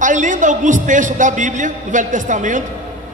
Aí, lendo alguns textos da Bíblia, do Velho Testamento,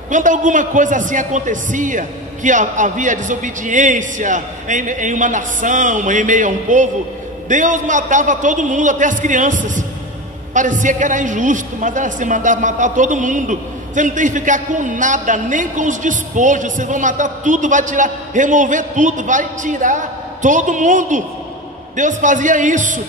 quando alguma coisa assim acontecia, que havia desobediência em uma nação, em meio a um povo, Deus matava todo mundo, até as crianças. Parecia que era injusto, mas era assim, mandava matar todo mundo. Você não tem que ficar com nada, nem com os despojos. Vocês vão matar tudo, vai tirar, remover tudo, vai tirar todo mundo. Deus fazia isso.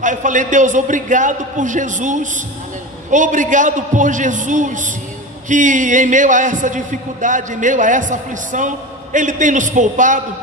Aí eu falei: Deus, obrigado por Jesus. Obrigado por Jesus, que em meio a essa dificuldade, em meio a essa aflição, Ele tem nos poupado,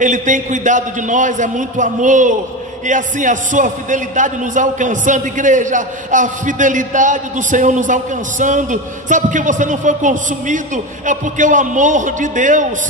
Ele tem cuidado de nós. É muito amor. E assim a sua fidelidade nos alcançando, igreja, a fidelidade do Senhor nos alcançando. Sabe por que você não foi consumido? É porque o amor de Deus,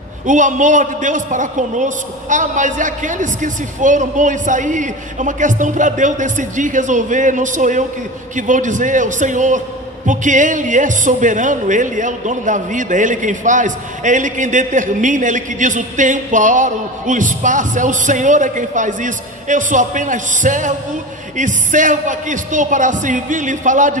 o amor de Deus para conosco. Mas é aqueles que se foram. Bom, isso aí é uma questão para Deus decidir, resolver. Não sou eu que vou dizer, é o Senhor. Porque Ele é soberano, Ele é o dono da vida, é Ele quem faz, é Ele quem determina, é Ele que diz o tempo, a hora, o espaço. É o Senhor é quem faz isso. Eu sou apenas servo, e servo aqui estou para servir-lhe e falar de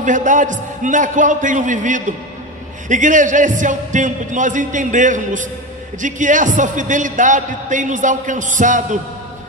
verdades na qual tenho vivido. Igreja, esse é o tempo de nós entendermos de que essa fidelidade tem nos alcançado.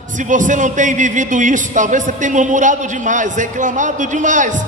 Se você não tem vivido isso, talvez você tenha murmurado demais, reclamado demais,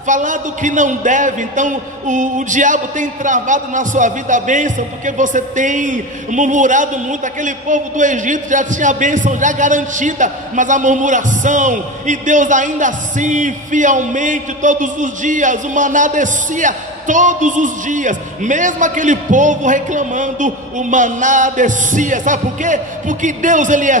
falado que não deve. Então o diabo tem travado na sua vida a bênção, porque você tem murmurado muito. Aquele povo do Egito já tinha a bênção já garantida, mas a murmuração, e Deus ainda assim, fielmente, todos os dias, o maná descia todos os dias, mesmo aquele povo reclamando, o maná descia. Sabe por quê? Porque Deus, Ele é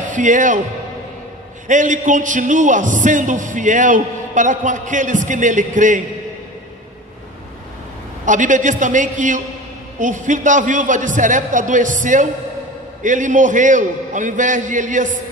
fiel, Ele continua sendo fiel para com aqueles que nele creem. A Bíblia diz também que o filho da viúva de Serepta adoeceu, ele morreu. Ao invés de Elias,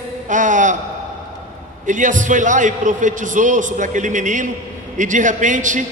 Elias foi lá e profetizou sobre aquele menino, e de repente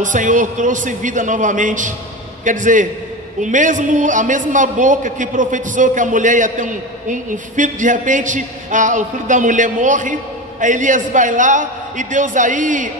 o Senhor trouxe vida novamente. Quer dizer, a mesma boca que profetizou que a mulher ia ter um filho, de repente o filho da mulher morre. Aí Elias vai lá, e Deus aí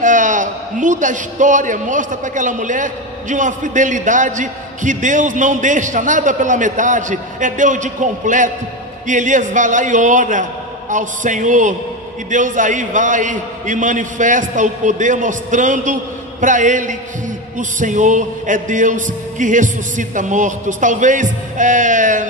muda a história, mostra para aquela mulher de uma fidelidade, que Deus não deixa nada pela metade, é Deus de completo. E Elias vai lá e ora ao Senhor, e Deus aí vai e manifesta o poder, mostrando para ele que o Senhor é Deus que ressuscita mortos. Talvez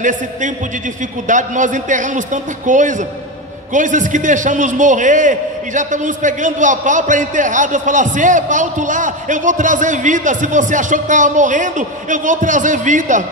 nesse tempo de dificuldade nós enterramos tanta coisas que deixamos morrer e já estamos pegando a pau para enterrar. Deus fala assim: alto lá, eu vou trazer vida. Se você achou que estava morrendo, eu vou trazer vida.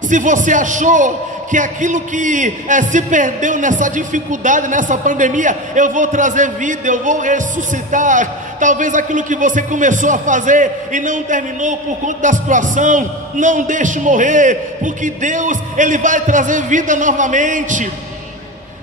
Se você achou que aquilo que se perdeu nessa dificuldade, nessa pandemia, eu vou trazer vida, eu vou ressuscitar. Talvez aquilo que você começou a fazer e não terminou por conta da situação, não deixe morrer, porque Deus, Ele vai trazer vida novamente.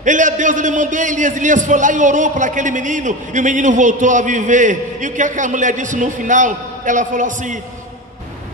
Ele é Deus. Ele mandou Elias foi lá e orou para aquele menino, e o menino voltou a viver. E o que a mulher disse no final? Ela falou assim,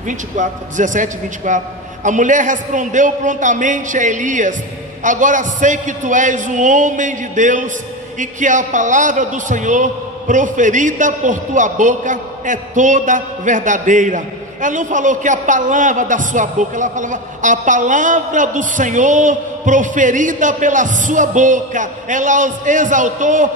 17, 24: a mulher respondeu prontamente a Elias: agora sei que tu és um homem de Deus, e que a palavra do Senhor proferida por tua boca é toda verdadeira. Ela não falou que a palavra da sua boca, ela falava a palavra do Senhor proferida pela sua boca. Ela exaltou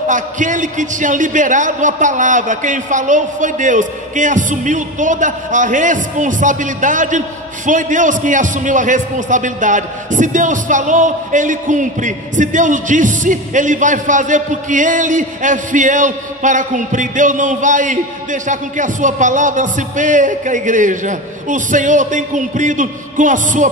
aquele que tinha liberado a palavra. Quem falou foi Deus. Quem assumiu toda a responsabilidade foi Deus quem assumiu a responsabilidade. Se Deus falou, Ele cumpre. Se Deus disse, Ele vai fazer, porque Ele é fiel para cumprir. Deus não vai deixar com que a sua palavra se perca, igreja. O Senhor tem cumprido com a sua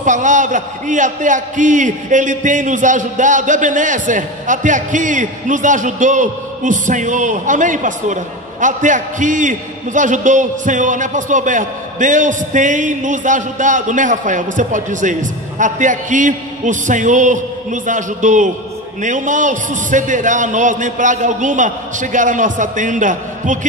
palavra, e até aqui Ele tem nos ajudado. Ebenezer, até aqui nos ajudou o Senhor. Amém, pastora? Até aqui nos ajudou o Senhor, né, pastor Alberto? Deus tem nos ajudado, né, Rafael? Você pode dizer isso. Até aqui o Senhor nos ajudou. Nenhum mal sucederá a nós, nem praga alguma chegará à nossa tenda, porque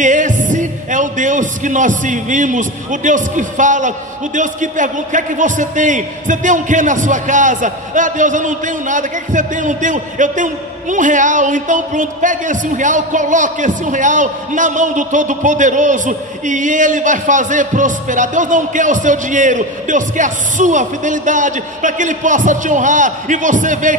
esse é o Deus que nós servimos, o Deus que fala, o Deus que pergunta: o que é que você tem? Você tem um que na sua casa? Ah, Deus, eu não tenho nada. O que é que você tem? Eu não tenho. Eu tenho R$1. Então pronto, pegue esse R$1, coloque esse R$1 na mão do Todo-Poderoso, e Ele vai fazer prosperar. Deus não quer o seu dinheiro, Deus quer a sua fidelidade, para que Ele possa te honrar, e você vê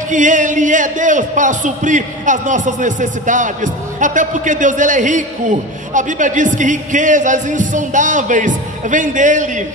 que Ele é Deus para suprir as nossas necessidades. Até porque Deus, Ele é rico. A Bíblia diz que riquezas insondáveis vêm dEle.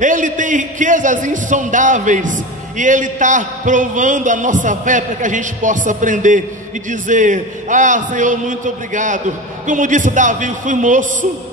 Ele tem riquezas insondáveis, e Ele está provando a nossa fé, para que a gente possa aprender e dizer: ah, Senhor, muito obrigado. Como disse Davi: fui moço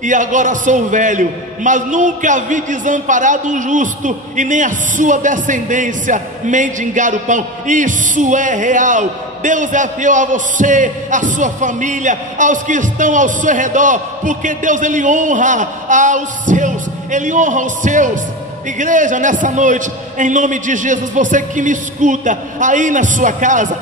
e agora sou velho, mas nunca vi desamparado um justo, e nem a sua descendência mendigar o pão. Isso é real. Deus é fiel a você, a sua família, aos que estão ao seu redor, porque Deus, Ele honra aos seus, Ele honra os seus. Igreja, nessa noite, em nome de Jesus, você que me escuta aí na sua casa,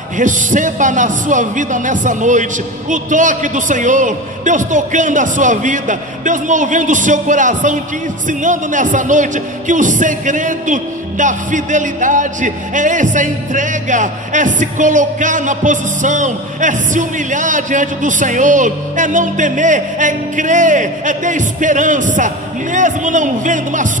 receba na sua vida nessa noite o toque do Senhor. Deus tocando a sua vida, Deus movendo o seu coração, te ensinando nessa noite que o segredo da fidelidade é essa entrega, é se colocar na posição, é se humilhar diante do Senhor, é não temer, é crer, é ter esperança, mesmo não vendo, mas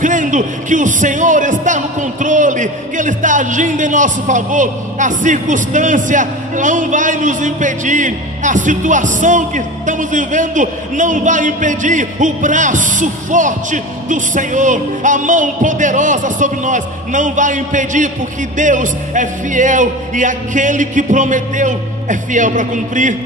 crendo que o Senhor está no controle, que Ele está agindo em nosso favor. A circunstância não vai nos impedir, a situação que estamos vivendo não vai impedir o braço forte do Senhor, a mão poderosa sobre nós não vai impedir, porque Deus é fiel, e aquele que prometeu é fiel para cumprir.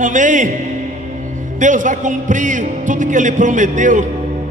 Amém? Deus vai cumprir tudo que Ele prometeu.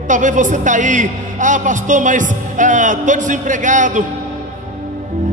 Talvez você está aí: ah, pastor, mas estou desempregado,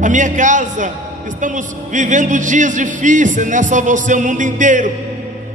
a minha casa, estamos vivendo dias difíceis, não é só você, o mundo inteiro.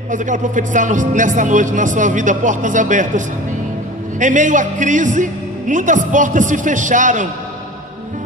Mas eu quero profetizar nessa noite na sua vida portas abertas. Em meio à crise, muitas portas se fecharam,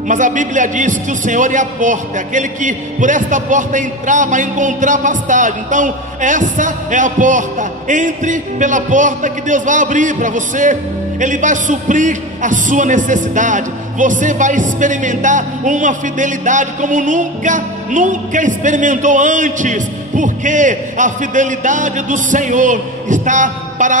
mas a Bíblia diz que o Senhor é a porta, é aquele que por esta porta entrar vai encontrar pastagem. Então essa é a porta. Entre pela porta que Deus vai abrir para você. Ele vai suprir a sua necessidade. Você vai experimentar uma fidelidade como nunca experimentou antes, porque a fidelidade do Senhor está para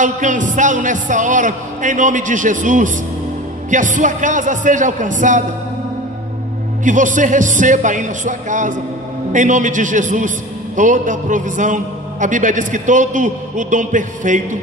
alcançá-lo nessa hora, em nome de Jesus. Que a sua casa seja alcançada, que você receba aí na sua casa, em nome de Jesus, toda a provisão A Bíblia diz que todo o dom perfeito,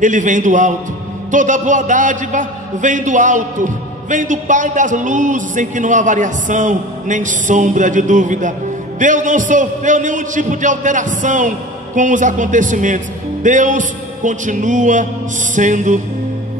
ele vem do alto. Toda boa dádiva vem do alto, vem do Pai das luzes, em que não há variação, nem sombra de dúvida. Deus não sofreu nenhum tipo de alteração com os acontecimentos. Deus continua sendo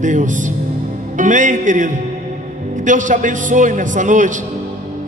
Deus. Amém, querido? Que Deus te abençoe nessa noite.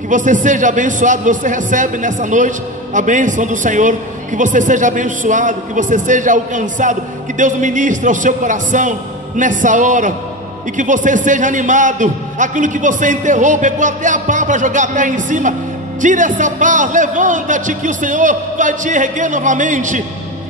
Que você seja abençoado. Você recebe nessa noite a bênção do Senhor. Que você seja abençoado, que você seja alcançado. Que Deus ministre ao seu coração nessa hora. E que você seja animado. Aquilo que você enterrou, pegou até a pá para jogar a terra em cima, tira essa pá, levanta-te, que o Senhor vai te erguer novamente.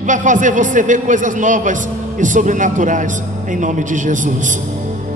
Vai fazer você ver coisas novas e sobrenaturais, em nome de Jesus.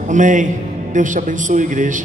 Amém. Deus te abençoe, igreja.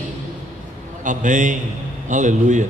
Amém. Aleluia.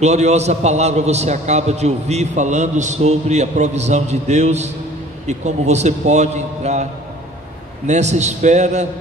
Gloriosa palavra você acaba de ouvir, falando sobre a provisão de Deus e como você pode entrar nessa esfera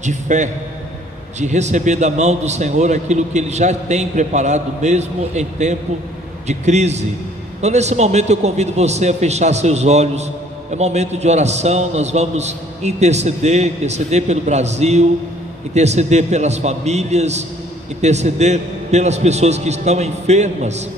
de fé, de receber da mão do Senhor aquilo que Ele já tem preparado, mesmo em tempo de crise. Então, nesse momento eu convido você a fechar seus olhos. É momento de oração. Nós vamos interceder pelo Brasil, interceder pelas famílias, interceder pelas pessoas que estão enfermas.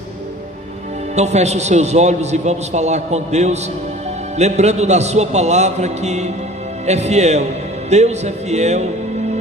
Então feche os seus olhos e vamos falar com Deus, lembrando da sua palavra que é fiel. Deus é fiel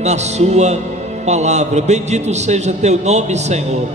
na sua palavra. Bendito seja teu nome, Senhor.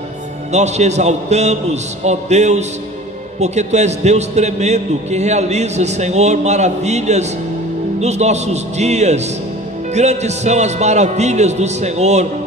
Nós te exaltamos, ó Deus, porque tu és Deus tremendo, que realiza, Senhor, maravilhas nos nossos dias. Grandes são as maravilhas do Senhor.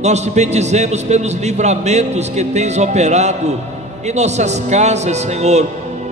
Nós te bendizemos pelos livramentos que tens operado em nossas casas, Senhor,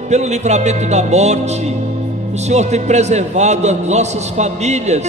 pelo livramento da morte. O Senhor tem preservado as nossas famílias,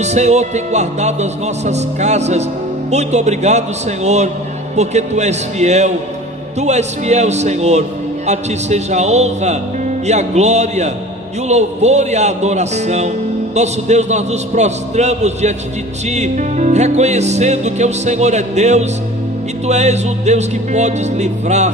o Senhor tem guardado as nossas casas. Muito obrigado, Senhor, porque tu és fiel, Senhor. A ti seja a honra e a glória e o louvor e a adoração. Nosso Deus, nós nos prostramos diante de ti, reconhecendo que o Senhor é Deus e tu és um Deus que podes livrar.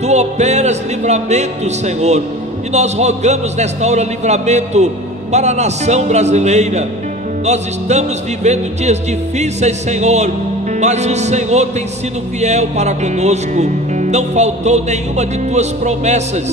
Tu operas livramento, Senhor, e nós rogamos nesta hora livramento para a nação brasileira. Nós estamos vivendo dias difíceis, Senhor, mas o Senhor tem sido fiel para conosco. Não faltou nenhuma de tuas promessas.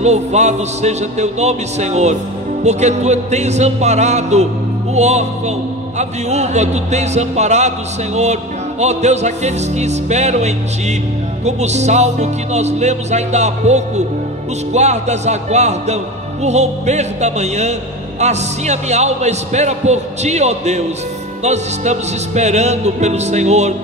Louvado seja teu nome, Senhor, porque tu tens amparado o órfão, a viúva. Tu tens amparado, Senhor, ó Deus, aqueles que esperam em ti. Como o salmo que nós lemos ainda há pouco: os guardas aguardam o romper da manhã, assim a minha alma espera por ti, ó Deus. Nós estamos esperando pelo Senhor.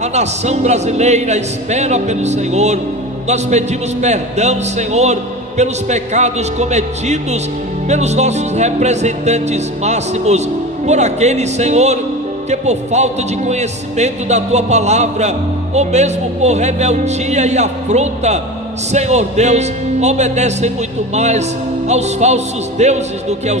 A nação brasileira espera pelo Senhor. Nós pedimos perdão, Senhor, pelos pecados cometidos pelos nossos representantes máximos, por aqueles, Senhor, que por falta de conhecimento da tua palavra, ou mesmo por rebeldia e afronta, Senhor Deus, obedecem muito mais aos falsos deuses do que ao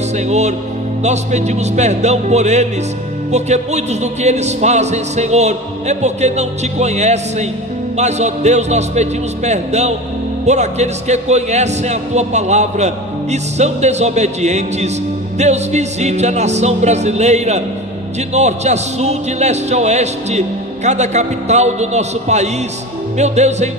Senhor. Nós pedimos perdão por eles, porque muitos do que eles fazem, Senhor, é porque não te conhecem. Mas, ó Deus, nós pedimos perdão por aqueles que conhecem a tua palavra e são desobedientes. Deus, visite a nação brasileira, de norte a sul, de leste a oeste, cada capital do nosso país. Meu Deus, em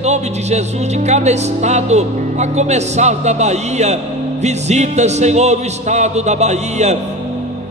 nome de Jesus, de cada estado, a começar da Bahia. Visita, Senhor, o estado da Bahia.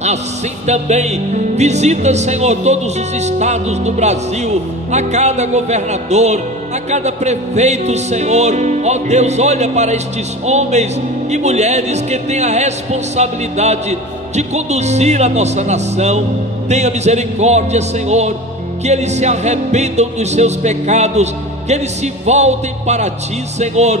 Assim também visita, Senhor, todos os estados do Brasil, a cada governador, a cada prefeito, Senhor. Ó Deus, olha para estes homens e mulheres que têm a responsabilidade de conduzir a nossa nação. Tenha misericórdia, Senhor, que eles se arrependam dos seus pecados, que eles se voltem para ti, Senhor,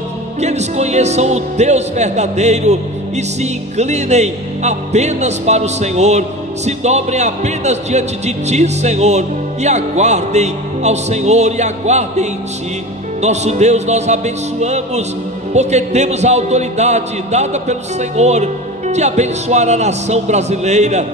que eles conheçam o Deus verdadeiro e se inclinem apenas para o Senhor, se dobrem apenas diante de ti, Senhor, e aguardem ao Senhor e aguardem em ti. Nosso Deus, nós abençoamos, porque temos a autoridade dada pelo Senhor de abençoar a nação brasileira.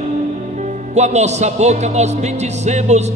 Com a nossa boca nós bendizemos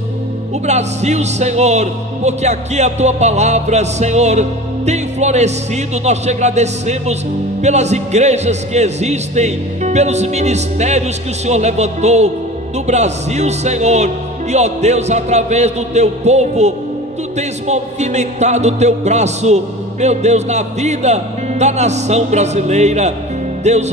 o Brasil, Senhor, porque aqui a tua palavra, Senhor, tem florescido. Nós te agradecemos pelas igrejas que existem, pelos ministérios que o Senhor levantou no Brasil, Senhor. E ó Deus, através do teu povo, tu tens movimentado o teu braço, meu Deus, na vida da nação brasileira. Deus,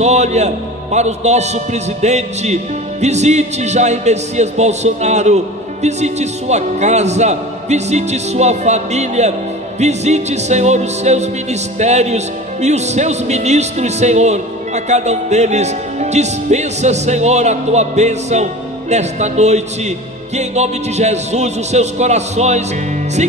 olha para o nosso presidente, visite Jair Messias Bolsonaro, visite sua casa, visite sua família, visite, Senhor, os seus ministérios e os seus ministros, Senhor, a cada um deles. Dispensa, Senhor, a tua bênção nesta noite. Que em nome de Jesus os seus corações se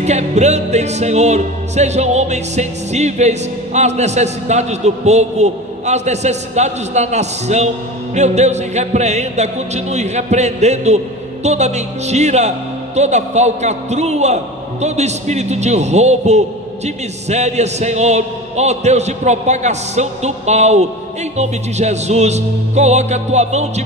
quebrantem, Senhor, sejam homens sensíveis às necessidades do povo, às necessidades da nação, meu Deus, e repreenda, continue repreendendo toda mentira, toda falcatrua, todo espírito de roubo, de miséria, Senhor, ó Deus, de propagação do mal. Em nome de Jesus, coloca a tua mão de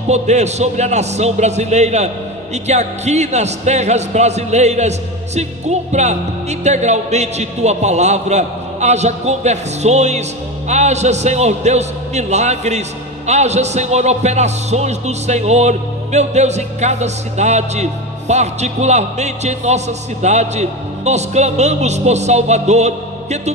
poder sobre a nação brasileira, e que aqui nas terras brasileiras se cumpra integralmente tua palavra. Haja conversões, haja, Senhor Deus, milagres, haja, Senhor, operações do Senhor, meu Deus, em cada cidade, particularmente em nossa cidade. Nós clamamos por Salvador, que tu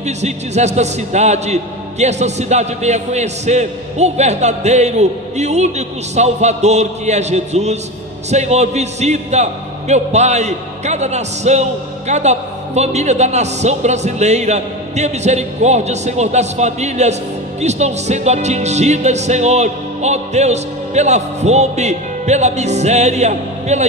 visites esta cidade, que essa cidade venha conhecer o verdadeiro e único Salvador, que é Jesus. Senhor, visita, meu Pai, cada nação, cada família da nação brasileira. Tenha misericórdia, Senhor, das famílias que estão sendo atingidas, Senhor, ó Deus, pela fome, pela miséria, pela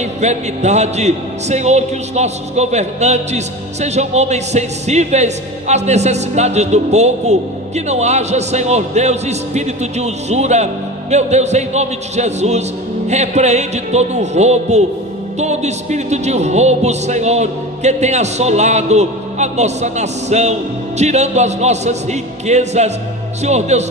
enfermidade. Senhor, que os nossos governantes sejam homens sensíveis às necessidades do povo, que não haja, Senhor Deus, espírito de usura. Meu Deus, em nome de Jesus, repreende todo roubo, todo espírito de roubo, Senhor, que tem assolado a nossa nação, tirando as nossas riquezas, Senhor Deus,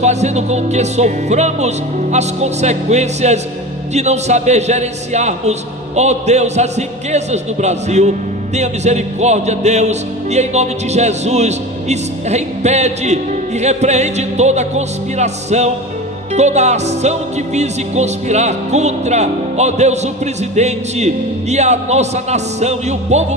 fazendo com que soframos as consequências de não saber gerenciarmos, ó Deus, as riquezas do Brasil. Tenha misericórdia, Deus, e em nome de Jesus, impede e repreende toda conspiração, toda ação que vise conspirar contra, ó Deus, o presidente e a nossa nação e o povo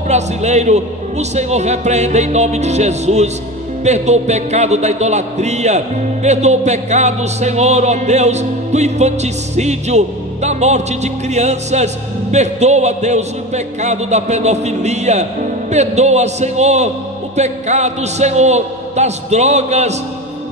brasileiro. O Senhor repreenda em nome de Jesus. Perdoa o pecado da idolatria, perdoa o pecado, Senhor, ó Deus, do infanticídio, da morte de crianças. Perdoa, Deus, o pecado da pedofilia. Perdoa, Senhor, o pecado, Senhor, das drogas,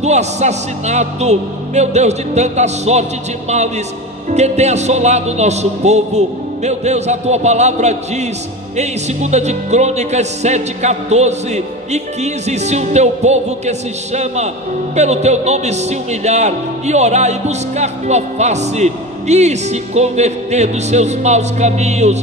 do assassinato, meu Deus, de tanta sorte de males que tem assolado o nosso povo. Meu Deus, a tua palavra diz em 2 de Crônicas 7, 14 e 15: se o teu povo que se chama pelo teu nome se humilhar e orar e buscar tua face e se converter dos seus maus caminhos,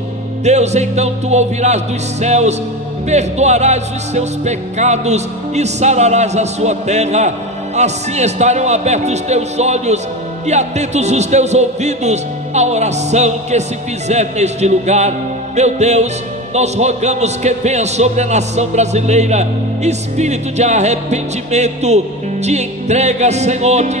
Deus, então tu ouvirás dos céus, perdoarás os seus pecados e sararás a sua terra. Assim estarão abertos os teus olhos e atentos os teus ouvidos à oração que se fizer neste lugar. Meu Deus, nós rogamos que venha sobre a nação brasileira espírito de arrependimento, de entrega, Senhor, de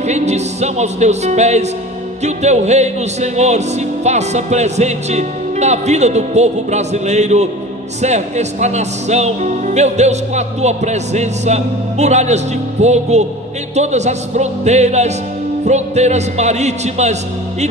rendição aos teus pés. Que o teu reino, Senhor, se faça presente na vida do povo brasileiro. Cerca esta nação, meu Deus, com a tua presença, muralhas de fogo em todas as fronteiras, fronteiras marítimas e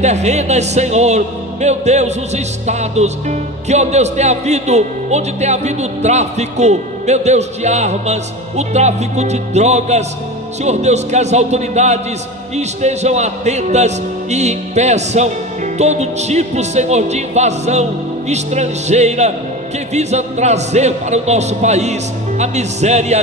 terrenas, Senhor. Meu Deus, os estados que, ó Deus, tem havido, onde tem havido o tráfico, meu Deus, de armas, o tráfico de drogas, Senhor Deus, que as autoridades estejam atentas e impeçam todo tipo, Senhor, de invasão estrangeira que visa trazer para o nosso país a miséria e a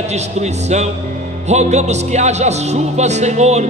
destruição. Rogamos que haja chuva, Senhor,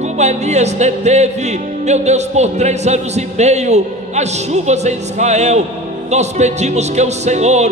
como Elias deteve, meu Deus, por 3 anos e meio as chuvas em Israel. Nós pedimos que o Senhor,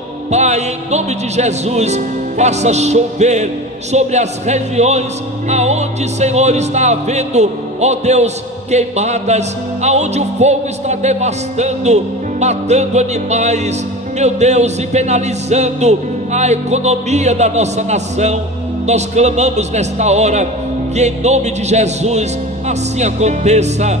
Pai, em nome de Jesus, faça chover sobre as regiões aonde, Senhor, está havendo, ó Deus, queimadas, aonde o fogo está devastando, matando animais, meu Deus, e penalizando a economia da nossa nação. Nós clamamos nesta hora que em nome de Jesus assim aconteça.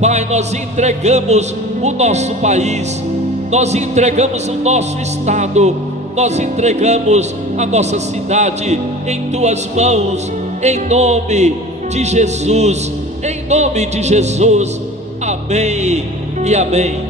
Pai, nós entregamos o nosso país, nós entregamos o nosso estado, nós entregamos a nossa cidade em tuas mãos, em nome de Jesus, em nome de Jesus. Amém e amém.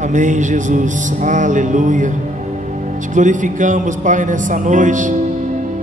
Amém, Jesus, aleluia. Te glorificamos, Pai, nessa noite,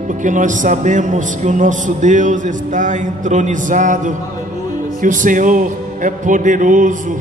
porque nós sabemos que o nosso Deus está entronizado, que o Senhor é poderoso,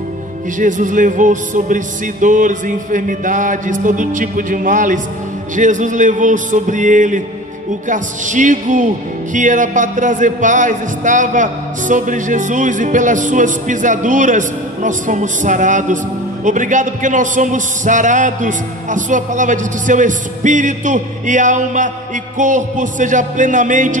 que Jesus levou sobre si dores e enfermidades, todo tipo de males. Jesus levou sobre ele o castigo que era para trazer paz, estava sobre Jesus, e pelas suas pisaduras nós fomos sarados. Obrigado porque nós somos sarados. A sua palavra diz que o seu espírito e alma e corpo sejam plenamente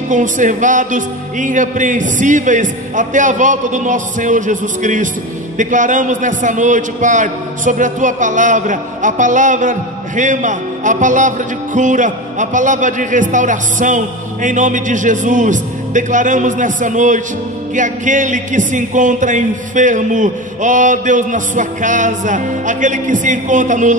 conservados e irrepreensíveis até a volta do nosso Senhor Jesus Cristo. Declaramos nessa noite, Pai, sobre a tua palavra, a palavra rema, a palavra de cura, a palavra de restauração, em nome de Jesus. Declaramos nessa noite que aquele que se encontra enfermo, ó Deus, na sua casa, aquele que se encontra no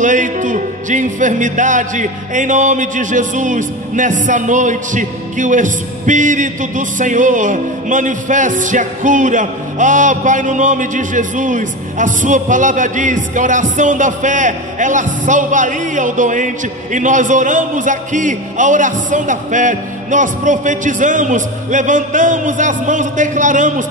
leito de enfermidade, em nome de Jesus, nessa noite, que o Espírito do Senhor manifeste a cura. Ó Pai, no nome de Jesus, a sua palavra diz que a oração da fé, ela salvaria o doente, e nós oramos aqui a oração da fé. Nós profetizamos, levantamos as mãos e declaramos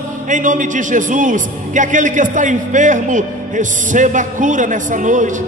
em nome de Jesus que aquele que está enfermo receba a cura nessa noite.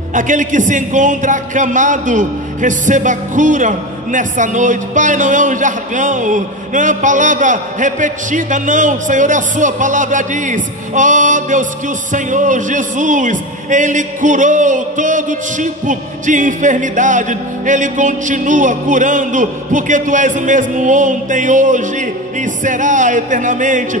Aquele que se encontra acamado receba a cura nessa noite. Pai, não é um jargão, não é uma palavra repetida, não, Senhor, a sua palavra diz, ó Deus, que o Senhor Jesus, Ele curou todo tipo de enfermidade, Ele continua curando, porque Tu és o mesmo ontem, hoje e será eternamente.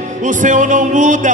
O Senhor não muda,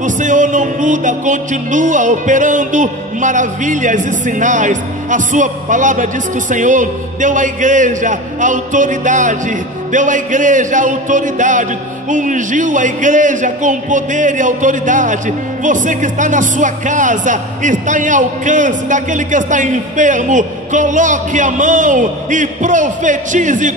o Senhor não muda, continua operando maravilhas e sinais. A sua palavra diz que o Senhor deu à igreja autoridade, deu à igreja autoridade, ungiu a igreja com poder e autoridade. Você que está na sua casa, está em alcance daquele que está enfermo, coloque a mão e profetize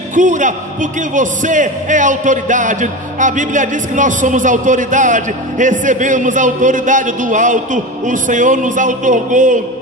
cura, porque você é autoridade. A Bíblia diz que nós somos autoridade, recebemos a autoridade do alto. O Senhor nos outorgou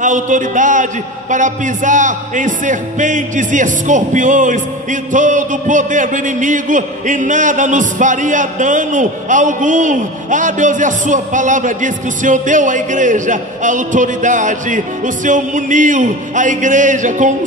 a autoridade para pisar em serpentes e escorpiões e todo o poder do inimigo, e nada nos faria dano algum. Ah Deus, e a sua palavra diz que o Senhor deu à igreja a autoridade, o Senhor muniu a igreja com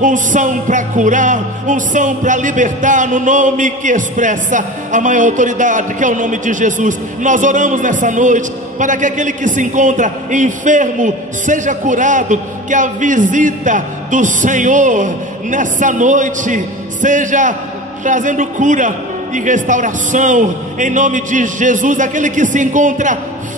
unção para curar, unção para libertar, no nome que expressa a maior autoridade, que é o nome de Jesus. Nós oramos nessa noite para que aquele que se encontra enfermo seja curado, que a visita do Senhor nessa noite seja trazendo cura e restauração, em nome de Jesus. Aquele que se encontra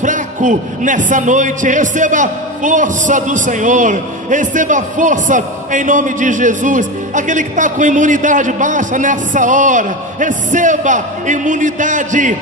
fraco nessa noite, receba força do Senhor, receba força em nome de Jesus. Aquele que está com imunidade baixa nessa hora, receba imunidade,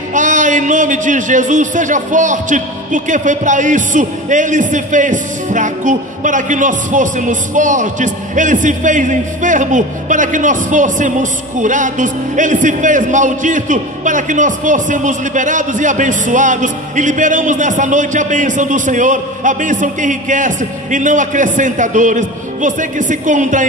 em nome de Jesus. Seja forte, porque foi para isso Ele se fez fraco, para que nós fôssemos fortes. Ele se fez enfermo para que nós fôssemos curados. Ele se fez maldito para que nós fôssemos liberados e abençoados. E liberamos nessa noite a bênção do Senhor, a bênção que enriquece e não acrescenta dores. Você que se encontra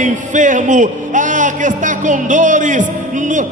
enfermo, que está com dores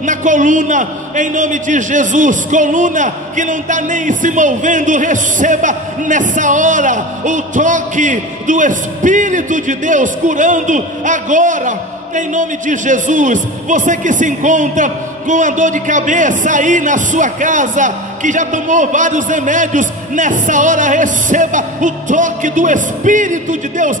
na coluna, em nome de Jesus, coluna que não está nem se movendo, receba nessa hora o toque do Espírito de Deus, curando agora, em nome de Jesus. Você que se encontra com a dor de cabeça aí na sua casa, que já tomou vários remédios, nessa hora receba o toque do Espírito de Deus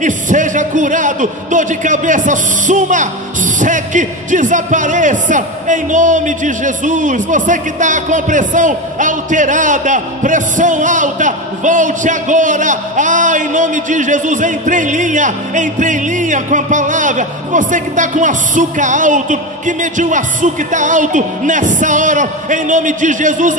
e seja curado. Dor de cabeça, suma, segue seque, desapareça em nome de Jesus. Você que está com a pressão alterada, pressão alta, volte agora, em nome de Jesus. Entre em linha com a palavra. Você que está com açúcar alto, que mediu o açúcar e está alto nessa hora, em nome de Jesus,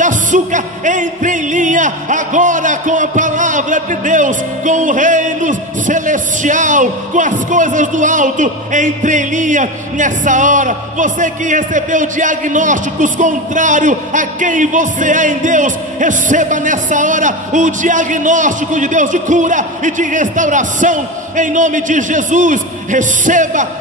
açúcar, entre em linha agora com a palavra de Deus, com o reino celestial, com as coisas do alto. Entre em linha nessa hora. Você que recebeu diagnósticos contrários a quem você é em Deus, receba nessa hora o diagnóstico de Deus de cura e de restauração, em nome de Jesus. Receba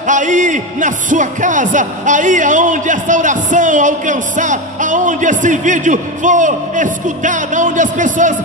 aí na sua casa, aí aonde essa oração alcançar, aonde esse vídeo for escutado, aonde as pessoas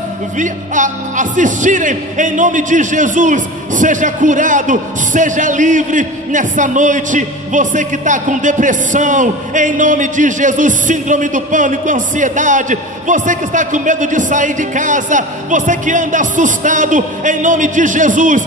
assistirem, em nome de Jesus. Seja curado, seja livre nessa noite. Você que está com depressão, em nome de Jesus, síndrome do pânico, ansiedade, você que está com medo de sair de casa, você que anda assustado, em nome de Jesus,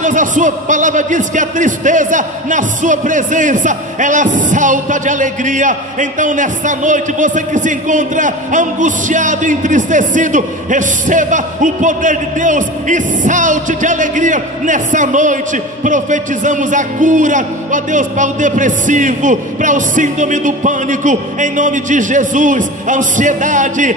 Deus, a sua palavra diz que a tristeza na sua presença, ela salta de alegria. Então nessa noite, você que se encontra angustiado e entristecido, receba o poder de Deus e salte de alegria nessa noite. Profetizamos a cura, ó Deus, para o depressivo, para o síndrome do pânico, em nome de Jesus. A ansiedade,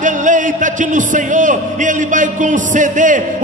deleita-te no Senhor e Ele vai conceder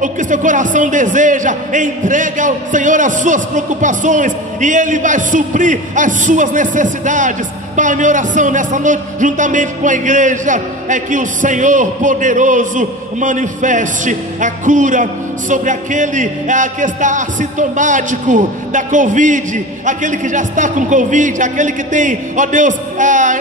o que seu coração deseja. Entrega ao Senhor as suas preocupações e Ele vai suprir as suas necessidades. Pai, minha oração nessa noite, juntamente com a igreja, é que o Senhor poderoso manifeste a cura sobre aquele que está assintomático da Covid, aquele que já está com Covid, aquele que tem, ó Deus,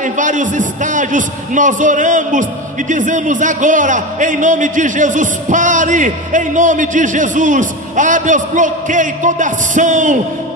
em vários estágios. Nós oramos e dizemos agora, em nome de Jesus, pare, em nome de Jesus. Deus, bloqueie toda ação,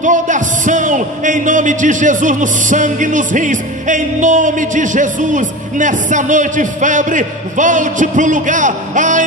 em nome de Jesus, no sangue, nos rins, em nome de Jesus. Nessa noite, febre, volte para o lugar,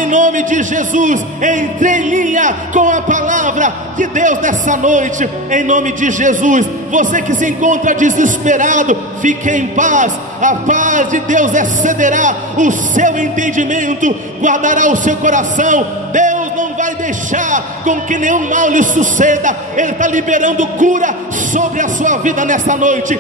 em nome de Jesus. Entre em linha com a palavra de Deus nessa noite, em nome de Jesus. Você que se encontra desesperado, fique em paz. A paz de Deus excederá o seu entendimento, guardará o seu coração. Deus não vai deixar com que nenhum mal lhe suceda. Ele está liberando cura sobre a sua vida nessa noite.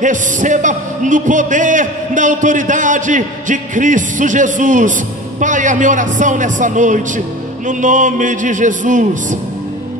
Receba no poder, na autoridade de Cristo Jesus. Pai, a minha oração nessa noite, no nome de Jesus,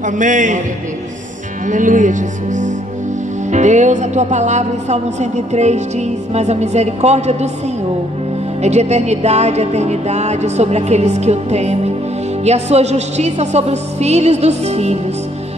amém. Glória a Deus. Aleluia, Jesus. Deus, a tua palavra em Salmo 103 diz: mas a misericórdia do Senhor é de eternidade a eternidade sobre aqueles que o temem, e a sua justiça sobre os filhos dos filhos,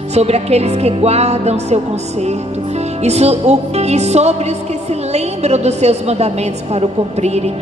sobre aqueles que guardam seu conserto, e sobre os que se lembram dos seus mandamentos para o cumprirem.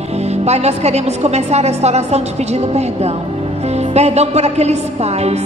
Pai, nós queremos começar esta oração te pedindo perdão por aqueles pais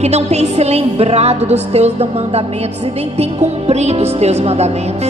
que não têm se lembrado dos teus mandamentos e nem têm cumprido os teus mandamentos.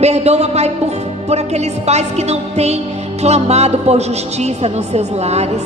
Perdoa, Pai, por aqueles pais que não têm clamado por justiça nos seus lares.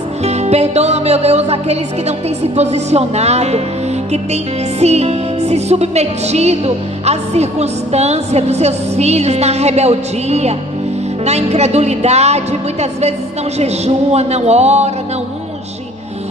Perdoa, meu Deus, aqueles que não têm se posicionado, que têm se submetido às circunstâncias dos seus filhos na rebeldia, na incredulidade. Muitas vezes não jejua, não ora, não unge.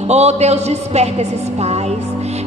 Oh Deus, desperta esses pais,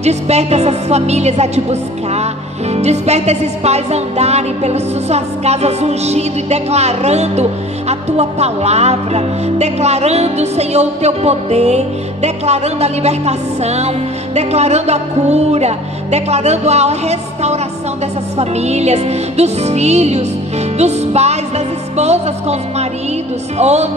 desperta essas famílias a te buscar, desperta esses pais a andarem pelas suas casas ungindo e declarando a tua palavra, declarando, Senhor, o teu poder, declarando a libertação, declarando a cura, declarando a restauração dessas famílias, dos filhos, dos pais, das esposas com os maridos. Oh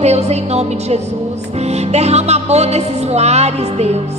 Deus, em nome de Jesus, derrama amor nesses lares, Deus,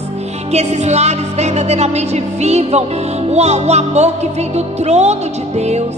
que esses lares verdadeiramente vivam um amor que vem do trono de Deus,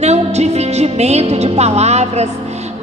não de fingimento de palavras,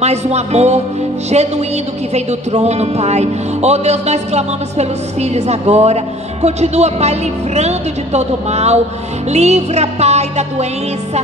mas um amor genuíno que vem do trono, Pai. Oh Deus, nós clamamos pelos filhos agora. Continua, Pai, livrando de todo mal. Livra, Pai, da doença.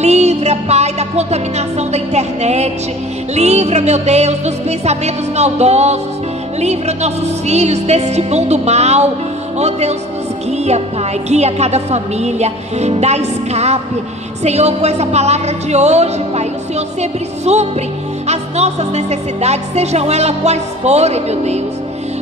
Livra, Pai, da contaminação da internet. Livra, meu Deus, dos pensamentos maldosos. Livra nossos filhos deste mundo mal. Oh Deus, nos guia, Pai, guia cada família, dá escape. Senhor, com essa palavra de hoje, Pai, o Senhor sempre supre as nossas necessidades, sejam elas quais forem, meu Deus.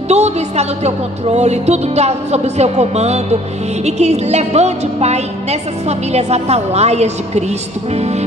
Tudo está no teu controle, tudo está sob o seu comando. E que levante, Pai, nessas famílias atalaias de Cristo,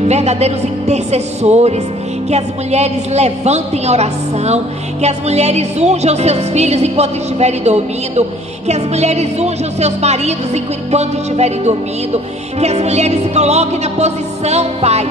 verdadeiros intercessores. Que as mulheres levantem oração, que as mulheres unjam seus filhos enquanto estiverem dormindo, que as mulheres unjam seus maridos enquanto estiverem dormindo, que as mulheres se coloquem na posição, Pai,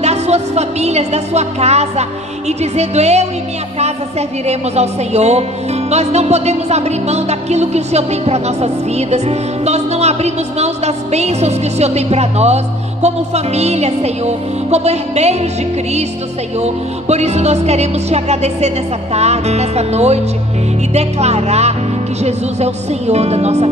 das suas famílias, da sua casa, e dizendo: eu e minha casa serviremos ao Senhor. Nós não podemos abrir mão daquilo que o Senhor tem para nossas vidas. Nós não abrimos mãos das bênçãos que o Senhor tem para nós, como família, Senhor, como herdeiros de Cristo, Senhor. Por isso nós queremos te agradecer nessa tarde, nessa noite, e declarar que Jesus é o Senhor da nossa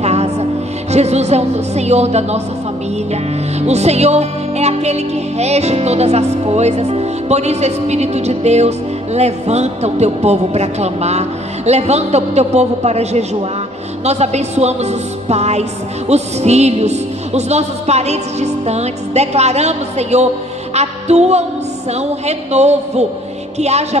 casa, Jesus é o Senhor da nossa família. O Senhor é aquele que rege todas as coisas. Por isso, Espírito de Deus, levanta o teu povo para clamar, levanta o teu povo para jejuar. Nós abençoamos os pais, os filhos, os nossos parentes distantes. Declaramos, Senhor, a tua unção, o renovo, que haja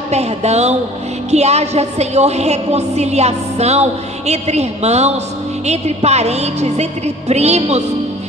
perdão, que haja, Senhor, reconciliação entre irmãos, entre parentes, entre primos,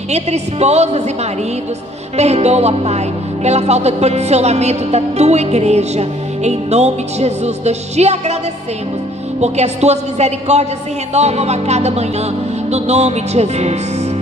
entre esposas e maridos. Perdoa, Pai, pela falta de posicionamento da tua igreja. Em nome de Jesus, nós te agradecemos, porque as tuas misericórdias se renovam a cada manhã. No nome de Jesus,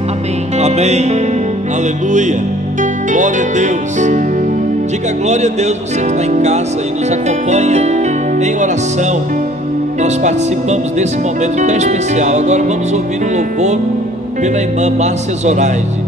amém. Amém, aleluia, glória a Deus. Diga glória a Deus, você que está em casa e nos acompanha em oração. Nós participamos desse momento tão especial. Agora vamos ouvir um louvor pela irmã Márcia Zoraide.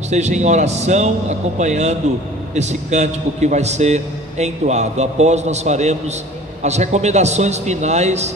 Esteja em oração, acompanhando esse cântico que vai ser entoado. Após nós faremos as recomendações finais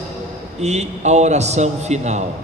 e a oração final.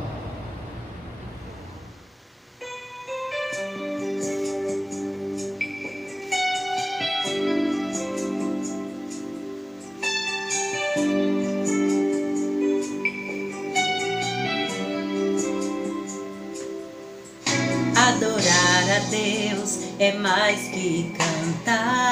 Adorar a Deus é mais que cantar.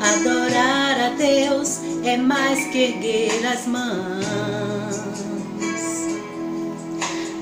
Adorar a Deus é mais que erguer as mãos.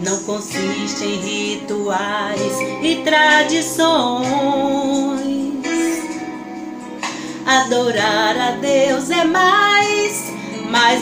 Não consiste em rituais e tradições. Adorar a Deus é mais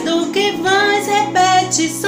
do que vãs repetições.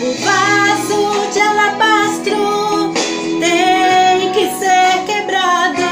O vaso de alabastro tem que ser quebrado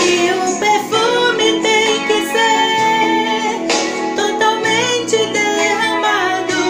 e o perfume tem que ser totalmente derramado.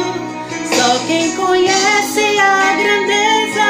Só quem conhece a grandeza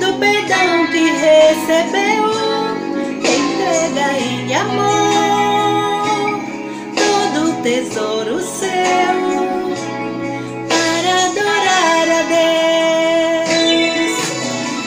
do perdão que recebeu entrega em amor todo o tesouro seu.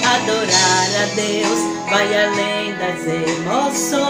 Adorar a Deus vai além das emoções.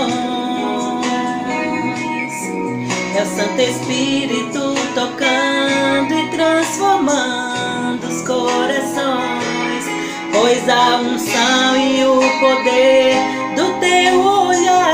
É o Santo Espírito tocando e transformando os corações, pois a unção e o poder do teu olhar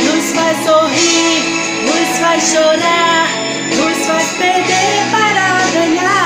nos faz sorrir, nos faz chorar, nos faz perder para ganhar.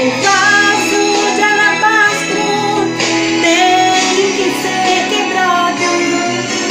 O vaso de alabastro tem que ser quebrado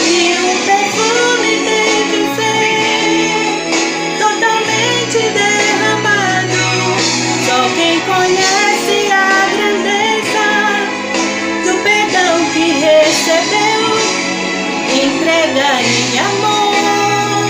e o perfume tem que ser totalmente derramado. Só quem conhece a grandeza do perdão que recebeu entrega em amor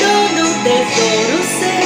todo o tesouro seu.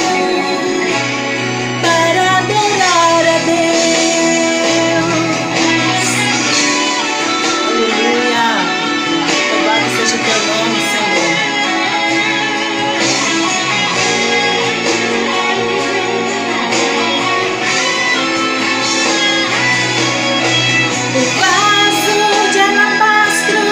O vaso de alabastro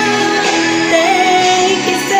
tem que ser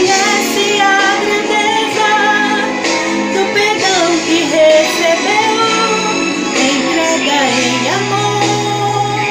conhece a grandeza do perdão que recebeu, entrega em amor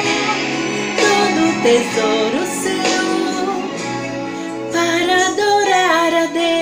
todo tesouro seu para adorar a Deus.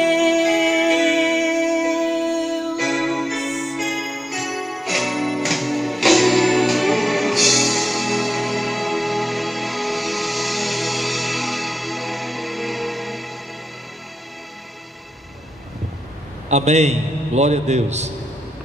Amém, glória a Deus.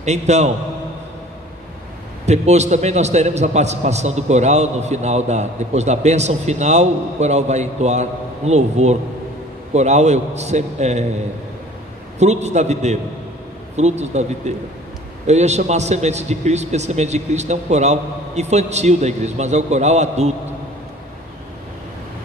Então, depois também nós teremos a participação do coral no final depois da bênção final, o coral vai entoar um louvor. O coral é frutos da videira, frutos da videira. Eu ia chamar Semente de Cristo, porque Semente de Cristo é um coral infantil da igreja, mas é o coral adulto.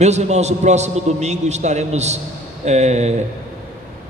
Meus irmãos, no próximo domingo estaremos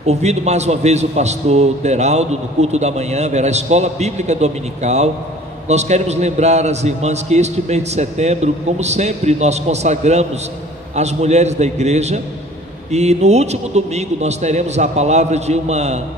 ouvindo mais uma vez o pastor Deraldo no culto da manhã, haverá escola bíblica dominical. Nós queremos lembrar as irmãs que este mês de setembro, como sempre, nós consagramos as mulheres da igreja, e no último domingo nós teremos a palavra de uma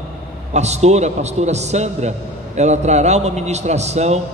pastora, a pastora Sandra. Ela trará uma ministração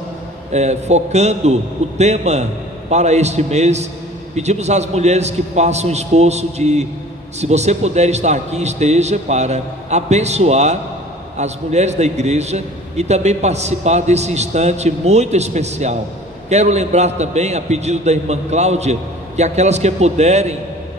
focando o tema para este mês. Pedimos às mulheres que façam um esforço de, se você puder estar aqui, esteja, para abençoar as mulheres da igreja e também participar desse instante muito especial. Quero lembrar também, a pedido da irmã Cláudia, que aquelas que puderem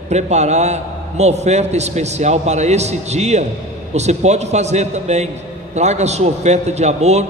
preparar uma oferta especial para esse dia, você pode fazer também. Traga a sua oferta de amor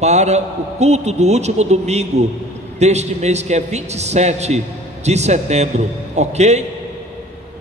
para o culto do último domingo deste mês, que é 27 de setembro, ok?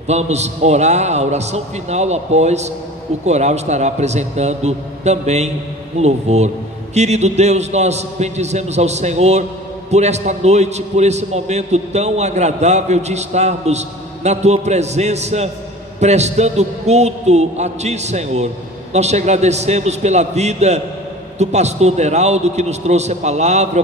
Vamos orar, a oração final após o coral estará apresentando também um louvor. Querido Deus, nós bendizemos ao Senhor por esta noite, por esse momento tão agradável de estarmos na Tua presença, prestando culto a Ti, Senhor. Nós te agradecemos pela vida do pastor Deraldo, que nos trouxe a palavra, a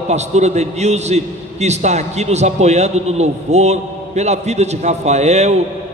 pastora Denilze, que está aqui nos apoiando no louvor, pela vida de Rafael,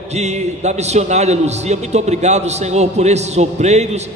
da missionária Luzia. Muito obrigado, Senhor, por esses obreiros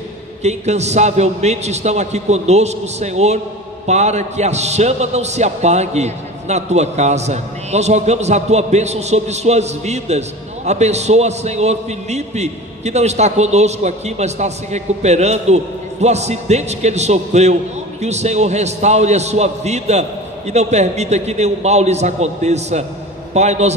que incansavelmente estão aqui conosco, Senhor, para que a chama não se apague na Tua casa. Nós rogamos a Tua bênção sobre suas vidas. Abençoa, Senhor, Felipe, que não está conosco aqui, mas está se recuperando do acidente que ele sofreu. Que o Senhor restaure a sua vida e não permita que nenhum mal lhes aconteça. Pai, nós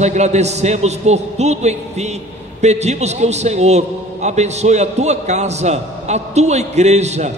agradecemos por tudo, enfim. Pedimos que o Senhor abençoe a Tua casa, a Tua igreja,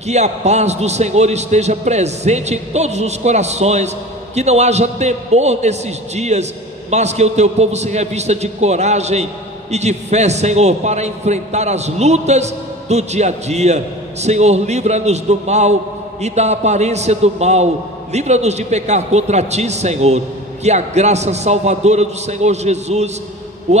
que a paz do Senhor esteja presente em todos os corações, que não haja temor nesses dias, mas que o Teu povo se revista de coragem e de fé, Senhor, para enfrentar as lutas do dia a dia. Senhor, livra-nos do mal e da aparência do mal, livra-nos de pecar contra Ti, Senhor. Que a graça salvadora do Senhor Jesus, o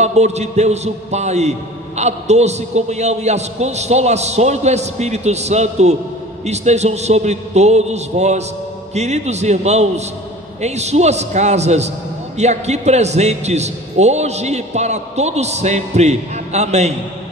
amor de Deus o Pai, a doce comunhão e as consolações do Espírito Santo estejam sobre todos vós, queridos irmãos, em suas casas e aqui presentes, hoje e para todo sempre. Amém.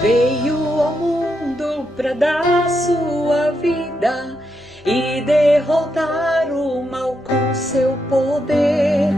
Veio ao mundo para dar sua vida e derrotar o mal com seu poder.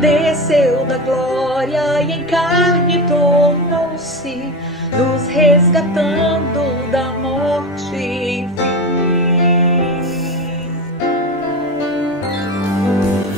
Desceu da glória e em carne tornou-se, nos resgatando da morte, enfim.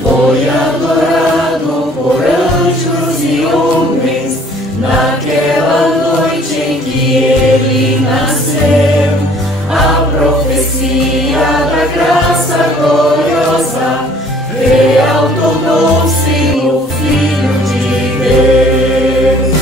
Foi adorado por anjos e homens naquela noite em que ele nasceu. A profecia da graça gloriosa real tornou-se o Filho de Deus.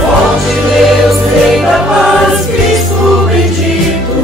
Forte Deus, Rei da paz, Cristo bendito,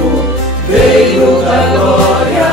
veio da glória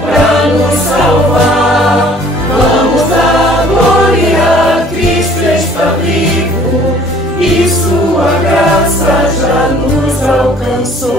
para nos salvar. Vamos dar glória a Cristo, está vivo e sua graça já nos alcançou.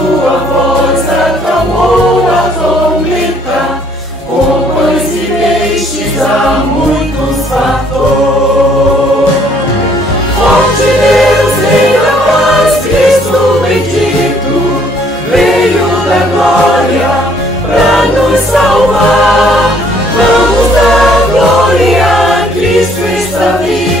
tua vida.